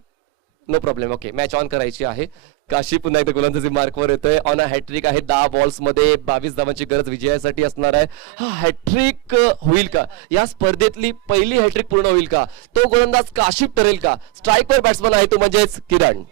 No problem. Okay, match on करायची आहे. काशी पुन्हा एकदा गोलंदाजी मार्कवर येतोय. ऑन अ हॅट्रिक आहे. 10 बॉल्स मध्ये 22 धावांची गरज विजयासाठी असणार आहे. हा हॅट्रिक होईल का? या स्पर्धेतली पहिली हॅट्रिक पूर्ण होईल का? तो गोलंदाज काशिप ठरेल का? स्ट्राईकवर बॅट्समन आहे तो म्हणजेच किरण.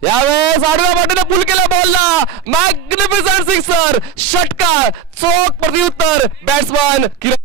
यावेळेस आडव्या पाठीने पुल केला बॉलला. मॅग्निफिसंट सिक्सर, षटकार, चोख प्रत्युत्तर बॅट्समन किरण.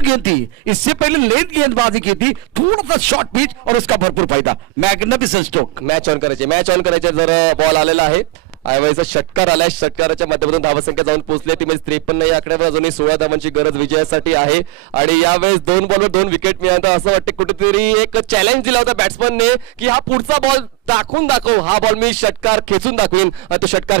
गेंद थी, इससे पहले लेंथ गेंदबाजी की थी, थोड़ा सा शॉर्ट पिच और उसका भरपूर फायदा. Magnificent stroke. मॅच ऑन करायचे. जर बॉल आलेला आहे, यावेळेस षटकार आलाय. षटकाराच्या माध्यमातून धावसंख्या जाऊन पोहोचली ती म्हणजे 53 या आकड्यावर अजूनही 16 धावांची गरज विजयासाठी आहे. आणि यावेळेस 2 बॉलवर 2 विकेट मिळाला. असं वाटतं कुठेतरी एक चॅलेंज दिला होता बॅट्समनने की हा पुढचा बॉल दाखव, हा बॉल मी षटकार खेचून दाखवीन. तो षटकार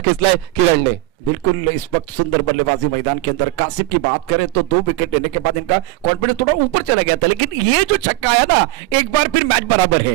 खेचलाय किरणने. बिल्कुल इस वक्त सुंदर बल्लेबाजी मैदान के अंदर. कासिफ की बात करें तो 2 विकेट लेने के बाद इनका कॉन्फिडेंस थोड़ा ऊपर चला गया था, लेकिन ये जो छक्का आया ना, एक बार फिर मैच बराबर है.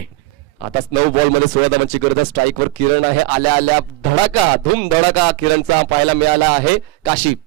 आता 9 बॉल मध्ये 16 धावांची गरज. स्ट्राईकवर किरण आहे. आल्या धूम धडाका किरणचा पाहायला मिळाला आहे. काशिप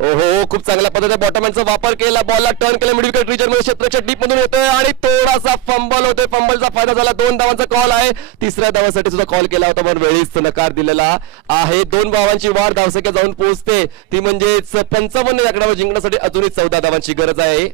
ओहो, खूप चांगल्या पद्धतीने बॉटमॅनचा वापर केला, बॉलला टर्न केला, मिड विकेट रिजन मध्ये क्षेत्राच्या डीप मधून येतोय आणि थोडासा फंबल होतोय. फंबलचा फायदा झाला, 2 धावांचा कॉल आहे. तिसऱ्या धावासाठी सुद्धा कॉल केला होता, पण वेळीच नकार दिलेला आहे. 2 धावांची वाढ धावसंख्या जाऊन पोहोचते, ती म्हणजेच 55 आकड्यावर जिंकण्यासाठी अजूनही 14 धावांची गरज आहे.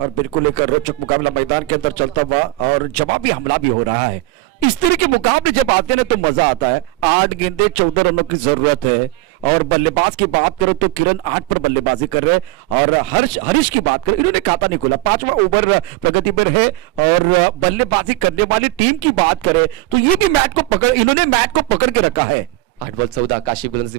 और बिल्कुल एक रोचक मुकाबला मैदान के अंदर चलता हुआ और जवाबी हमला भी हो रहा है. इस तरह के मुकाबले जब आते हैं ना तो मजा आता है. 8 गेंदे 14 रनों की जरूरत है. और बल्लेबाज की बात करो तो किरण 8 पर बल्लेबाजी कर रहे हैं और हरीश की बात करें, इन्होंने खाता नहीं खोला, 5वां ओवर प्रगति पर है. और बल्लेबाजी करने वाली टीम की बात करें तो ये भी इन्होंने मैच को पकड़ के रखा है. 8 बॉल 14 काशी गोलंदाजी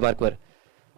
मार्कवर.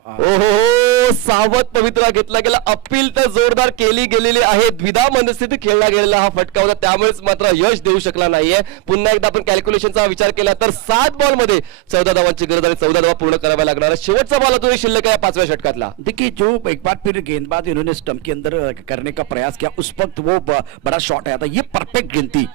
ओहो, सावध पवित्रा घेतला गेला. अपील तर जोरदार केली गेलेली आहे. द्विधा मनस्थिती खेळला गेलेला हा फटका होता, त्यामुळेच मात्र यश देऊ शकला नाहीये. पुन्हा एकदा आपण कॅल्क्युलेशनचा विचार केला तर 7 बॉल मध्ये 14 धावांची गरज आणि 14 धावा पूर्ण कराव्या लागणार. शेवटचा बॉल अजूनही शिल्लक आहे 5व्या षटकातला. देखिए जो एक बार फिर गेंदबाज इन्होंने स्टंप के अंदर करने का प्रयास किया, उस वक्त वो बड़ा शॉट आया था. ये परफेक्ट गेंद थी,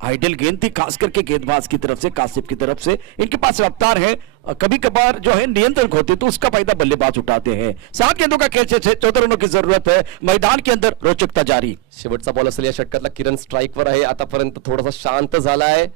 आइडियल गेंद थी, खास करके गेंदबाज की तरफ से, कासिफ की तरफ से. इनके पास रफ्तार है, कभी कभार जो है नियंत्रण होते तो उसका फायदा बल्लेबाज उठाते हैं. 7 गेंदों का खेल से 14 रनों की जरूरत है. मैदान के अंदर रोचकता जारी. शेवटचा बॉल असेल या षटकातला. किरण स्ट्राईकवर आहे, आतापर्यंत थोडासा शांत झालाय,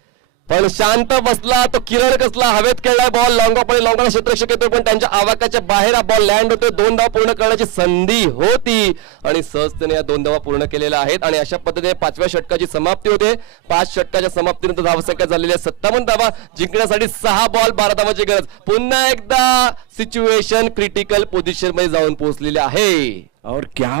पण शांत बसला तो किरण कसला. हवेत खेळलाय बॉल, लॉंग ऑफ आणि लॉंगला क्षेत्ररक्षक येतोय, पण त्यांच्या आवाकाच्या बाहेर हा बॉल लँड होतोय. 2 धावा पूर्ण करण्याची संधी होती आणि सहजतेने या 2 धावा पूर्ण केलेल्या आहेत आणि अशा पद्धतीने 5व्या षटकाची समाप्ती होते. 5 षटकाच्या समाप्तीनंतर धावसंख्या झालेली आहे 57 धावा. जिंकण्यासाठी 6 बॉल 12 धावांची गरज. पुन्हा एकदा सिच्युएशन क्रिटिकल पोझिशन मध्ये जाऊन पोहोचलेली आहे. और क्या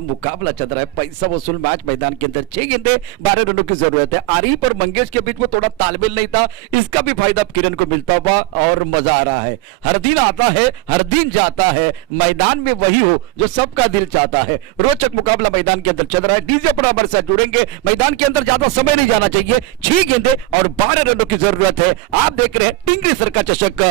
मुकाबला चल रहा है, पैसा वसूल मैच. मैदान के अंदर 6 गेंदे 12 रनों की जरूरत है. आरिफ और मंगेश के बीच में थोड़ा तालमेल नहीं था, इसका भी फायदा किरण को मिलता हुआ और मजा आ रहा है. हर दिन आता है, हर दिन जाता है, मैदान में वही हो जो सबका दिल चाहता है. रोचक मुकाबला मैदान के अंदर चल रहा है. डीजे पर हमारे साथ जुड़ेंगे. मैदान के अंदर ज्यादा समय नहीं जाना चाहिए. 6 गेंदे और 12 रनों की जरूरत है. आप देख रहे हैं टिंगरी सर का चषक.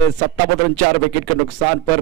सत्तावन रन 4 विकेट के नुकसान पर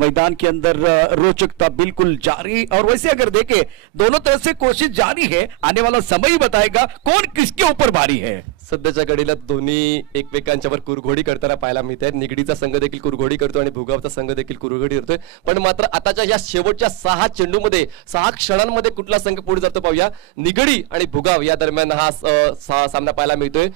मैदान के अंदर रोचकता बिल्कुल जारी. और वैसे अगर देखें दोनों तरफ से कोशिश जारी है. आने वाला समय ही बताएगा कौन किसके ऊपर भारी है. सध्याच्या घडीला दोन्ही एकमेकांच्यावर कुरघोडी करताना पाहायला मिळत आहेत. निगडीचा संघ देखील कुरघोडी करतो आणि भुगावचा संघ देखील कुरघोडी करतोय. पण मात्र आताच्या या शेवटच्या 6 चेंडूमध्ये 6 क्षणांमध्ये कुठला संघ पुढे जातो पाहूया. निगडी आणि भुगाव या दरम्यान हा सामना पाहायला मिळतोय.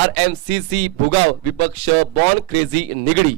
RMCC भुगाव विपक्ष बॉर्न क्रेझी निगडी.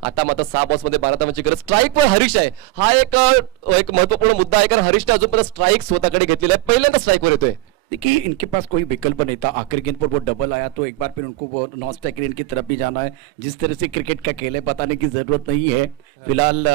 आता मात्र 6 बॉल्स मध्ये 12 धावांची गरज. स्ट्राईकवर हरीश आहे, हा एक महत्वपूर्ण मुद्दा आहे, कारण हरीशने अजूनपर्यंत स्ट्राईक स्वतःकडे घेतलेला आहे. पहिल्यांदा स्ट्राईकवर येतोय. देखिए इनके पास कोई विकल्प नहीं था. आखिरी गेंद पर वो डबल आया तो एक बार फिर उनको वो नॉन स्ट्राइक रेंज की तरफ भी जाना है. जिस तरह से क्रिकेट का खेल है बताने की जरूरत नहीं है फिलहाल.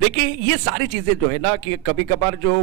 देखिए ये सारी चीजें जो है ना कि कभी कभार जो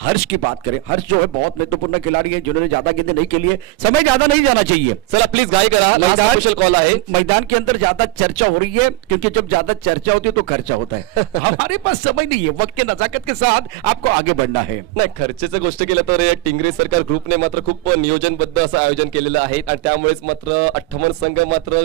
हर्ष की बात करें, हर्ष जो है बहुत महत्वपूर्ण खिलाड़ी है जिन्होंने ज्यादा गेंदे नहीं खेली है. समय ज्यादा नहीं जाना चाहिए. चला प्लीज घाई करा, स्पेशल कॉल आहे. मैदान के अंदर ज्यादा चर्चा हो रही है क्योंकि जब ज्यादा चर्चा होती है तो खर्चा होता है. हमारे पास समय नहीं है. वक्त के नजाकत के साथ आपको आगे बढ़ना है. नाही, खर्चेची गोष्ट केलं तर टिंगरे सरकार ग्रुपने मात्र खूप नियोजनबद्ध असं आयोजन केलेलं आहे आणि त्यामुळेच मात्र 58 संघ मात्र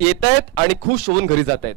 येत आहेत आणि खुश होऊन घरी जात आहेत.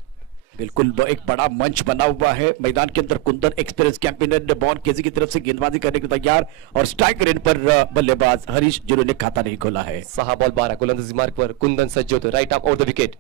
बिल्कुल एक बड़ा मंच बना हुआ है. मैदान के अंदर कुंदन एक्सपीरियंस कैंपेनर बॉन केजी की तरफ से गेंदबाजी करने को तैयार और स्ट्राइक रेंज पर बल्लेबाज हरीश जिन्होंने खाता नहीं खोला है. 6 बॉल 12 गोलंदाजी मार्कवर कुंदन सज्ज होतो. Right arm over the wicket.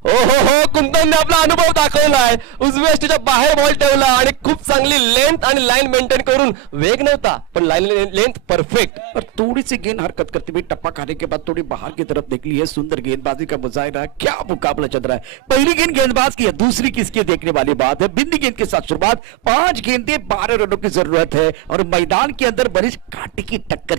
हो कुंदनने आपला अनुभव दाखवलाय. उजव्या यष्टीच्या बाहेर बॉल ठेवला आणि खूप चांगली लेंथ आणि लाईन मेंटेन करून, वेग नव्हता पण लाईन लेंथ परफेक्ट. और थोड़ी सी गेंद हरकत करते हुए टप्पा खाने के बाद थोड़ी बाहर की तरफ निकली है. सुंदर गेंदबाजी का मुजाहिरा. क्या मुकाबला चल रहा है. पहली गेंद गेंदबाज की है, दूसरी किसकी देखने वाली बात है. बिंदी गेंद के साथ शुरुआत. 5 गेंदे 12 रनों की जरूरत है और मैदान के अंदर बड़ी कांटे की टक्कर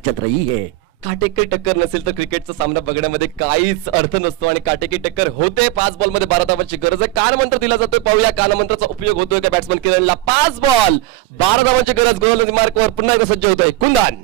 चल रही है. काटेकी टक्कर नसेल तर क्रिकेटचा सामना बघण्यामध्ये काहीच अर्थ नसतो आणि काटेकी टक्कर होते. 5 बॉल मध्ये 12 धावांची गरज आहे. कानमंत्र दिला जातोय, पाहूया कानमंत्राचा उपयोग होतोय का बॅट्समन किरणला. 5 बॉल 12 धावांची गरज. गोलंदाजी मार्कवर पुन्हा एकदा सज्ज होतोय कुंदन.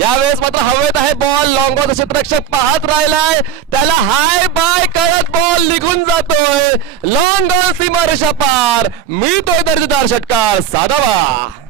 यावेळेस मात्र हवेत आहे बॉल. लॉंग बॉल क्षेत्ररक्षक पाहत राहिलाय, त्याला हाय बाय करत बॉल निघून जातोय. लॉंग ऑन सीमारेषा पार. मिळतोय दर्जेदार षटकार. 6 धावा.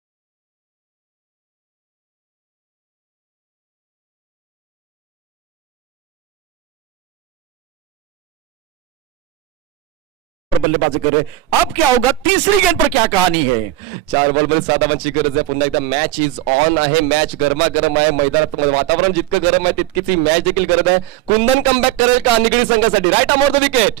पर बल्लेबाजी कर रहे। अब क्या होगा, तीसरी गेंद पर क्या कहानी है? 4 बॉलमध्ये 7 धावांची गरज आहे। पुन्हा एकदा मॅच इज ऑन आहे, मॅच गरमागरम आहे, मैदानात वातावरण जितकं गरम आहे तितकीच ही मॅच देखील गरज आहे। कुंदन कमबॅक करेल का निगडी संघासाठी? Right arm the wicket,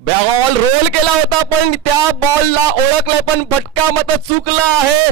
ball roll केला होता पण त्या बॉलला ओळखलंय पण फटका मात्र चुकला आहे।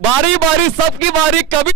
बारी बारी सबकी बारी, कभी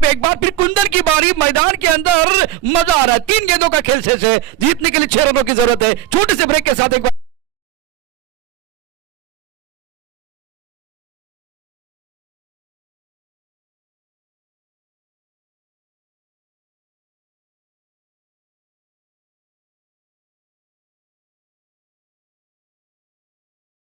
एक बार फिर कुंदन की बारी, मैदान के अंदर मजा आ रहा है। 3 गेंदों का खेल से जीतने के लिए 6 रनों की जरूरत है। छोटे से ब्रेक के साथ एक बार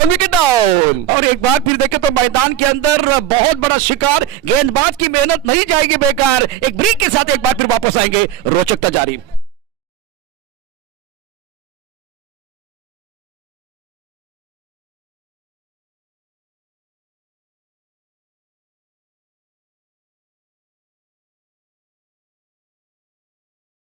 विकेट डाउन। और एक बार फिर देखें तो मैदान के अंदर बहुत बड़ा शिकार, गेंदबाज की मेहनत नहीं जाएगी बेकार। एक ब्रेक के साथ एक बार फिर वापस आएंगे, रोचकता जारी।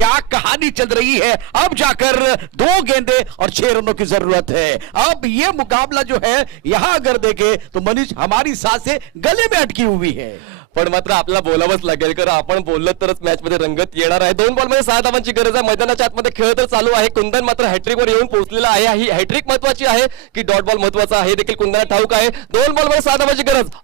क्या कहानी चल रही है, अब जाकर 2 गेंदे और 6 रनों की जरूरत है। अब यह मुकाबला जो है, यहां अगर देखे तो मनीष हमारी सांसें गले में अटकी हुई है। पण मात्र आपल्याला बोलावंच लागेल, कारण आपण बोललं तरच मॅच मध्ये रंगत येणार आहे। 2 बॉलमध्ये 6 धावांची गरज आहे। मैदानाच्या आतमध्ये खेळ तर चालू आहे, कुंदन मात्र हॅट्रिक वर येऊन पोहोचलेला आहे। ही हॅट्रिक महत्वाची आहे की डॉट बॉल महत्वाचा आहे देखील कुंदनाला ठाऊक आहे। 2 बॉलमध्ये 6 धावांची गरज,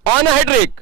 ऑन हॅट्रिक,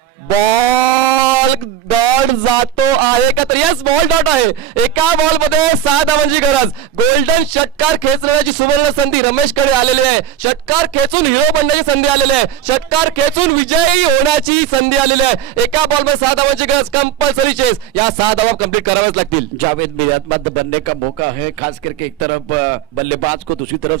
बॉल डॉट जातो आहे का? तर यस, बॉल डॉट आहे। एका बॉल मध्ये 6 धावांची गरज। गोल्डन षटकार खेचण्याची सुवर्ण संधी रमेशकडे आलेली आहे। षटकार खेचून हिरो बनण्याची संधी आलेली आहे, षटकार खेचून विजयी होण्याची संधी आलेली आहे। एका बॉल मध्ये 6 धावांची गरज, कंपल्सरी चेस, या 6 धावा कंप्लीट कराव्याच लागतील। जावेद मिरादमंद बनने का मौका है, खास करके एक तरफ बल्लेबाज को, दूसरी तरफ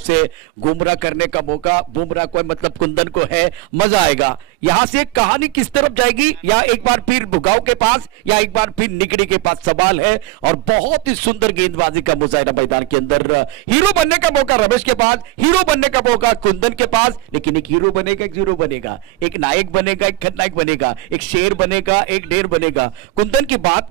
से गुमराह करने का मौका बुमराह को, मतलब कुंदन को है। मजा आएगा। यहां से कहानी किस तरफ जाएगी, या एक बार फिर भुगाव के पास, या एक बार फिर निकड़ी के पास सवाल है। और बहुत ही सुंदर गेंदबाजी का मुजाहिरा मैदान के अंदर। हीरो बनने का मौका रमेश के पास, हीरो बनने का मौका कुंदन के पास। लेकिन एक हीरो बनेगा, एक जीरो बनेगा, एक नायक बनेगा, एक खलनायक बनेगा, एक शेर बनेगा, एक ढेर बनेगा। कुंदन की बात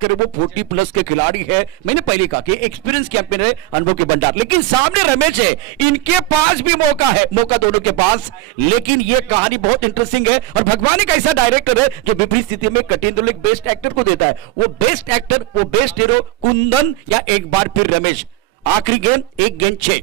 करें, वो 40 प्लस के खिलाड़ी है। मैंने पहले कहा कि एक्सपीरियंस कैंपेन है, अनुभव के भंडार। लेकिन सामने रमेश है, इनके पास भी मौका है, मौका दोनों के पास। लेकिन यह कहानी बहुत इंटरेस्टिंग है। और भगवान एक ऐसा डायरेक्टर है जो विपरीत स्थिति में कठिन रोल एक बेस्ट एक्टर को देता है। वो बेस्ट एक्टर, वो बेस्ट हीरो कुंदन, या एक बार फिर रमेश। आखिरी गेंद, 1 गेंद 6।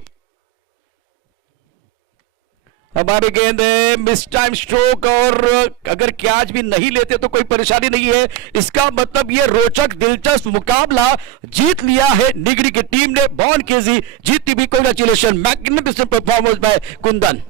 हमारी गेंद है मिस टाइम स्ट्रोक, और अगर कैच भी नहीं लेते तो कोई परेशानी नहीं है। इसका मतलब ये रोचक दिलचस्प मुकाबला जीत लिया है निगड़ी की टीम ने। बॉन केजी जीतती भी, congratulation, magnificent performance by Kundan.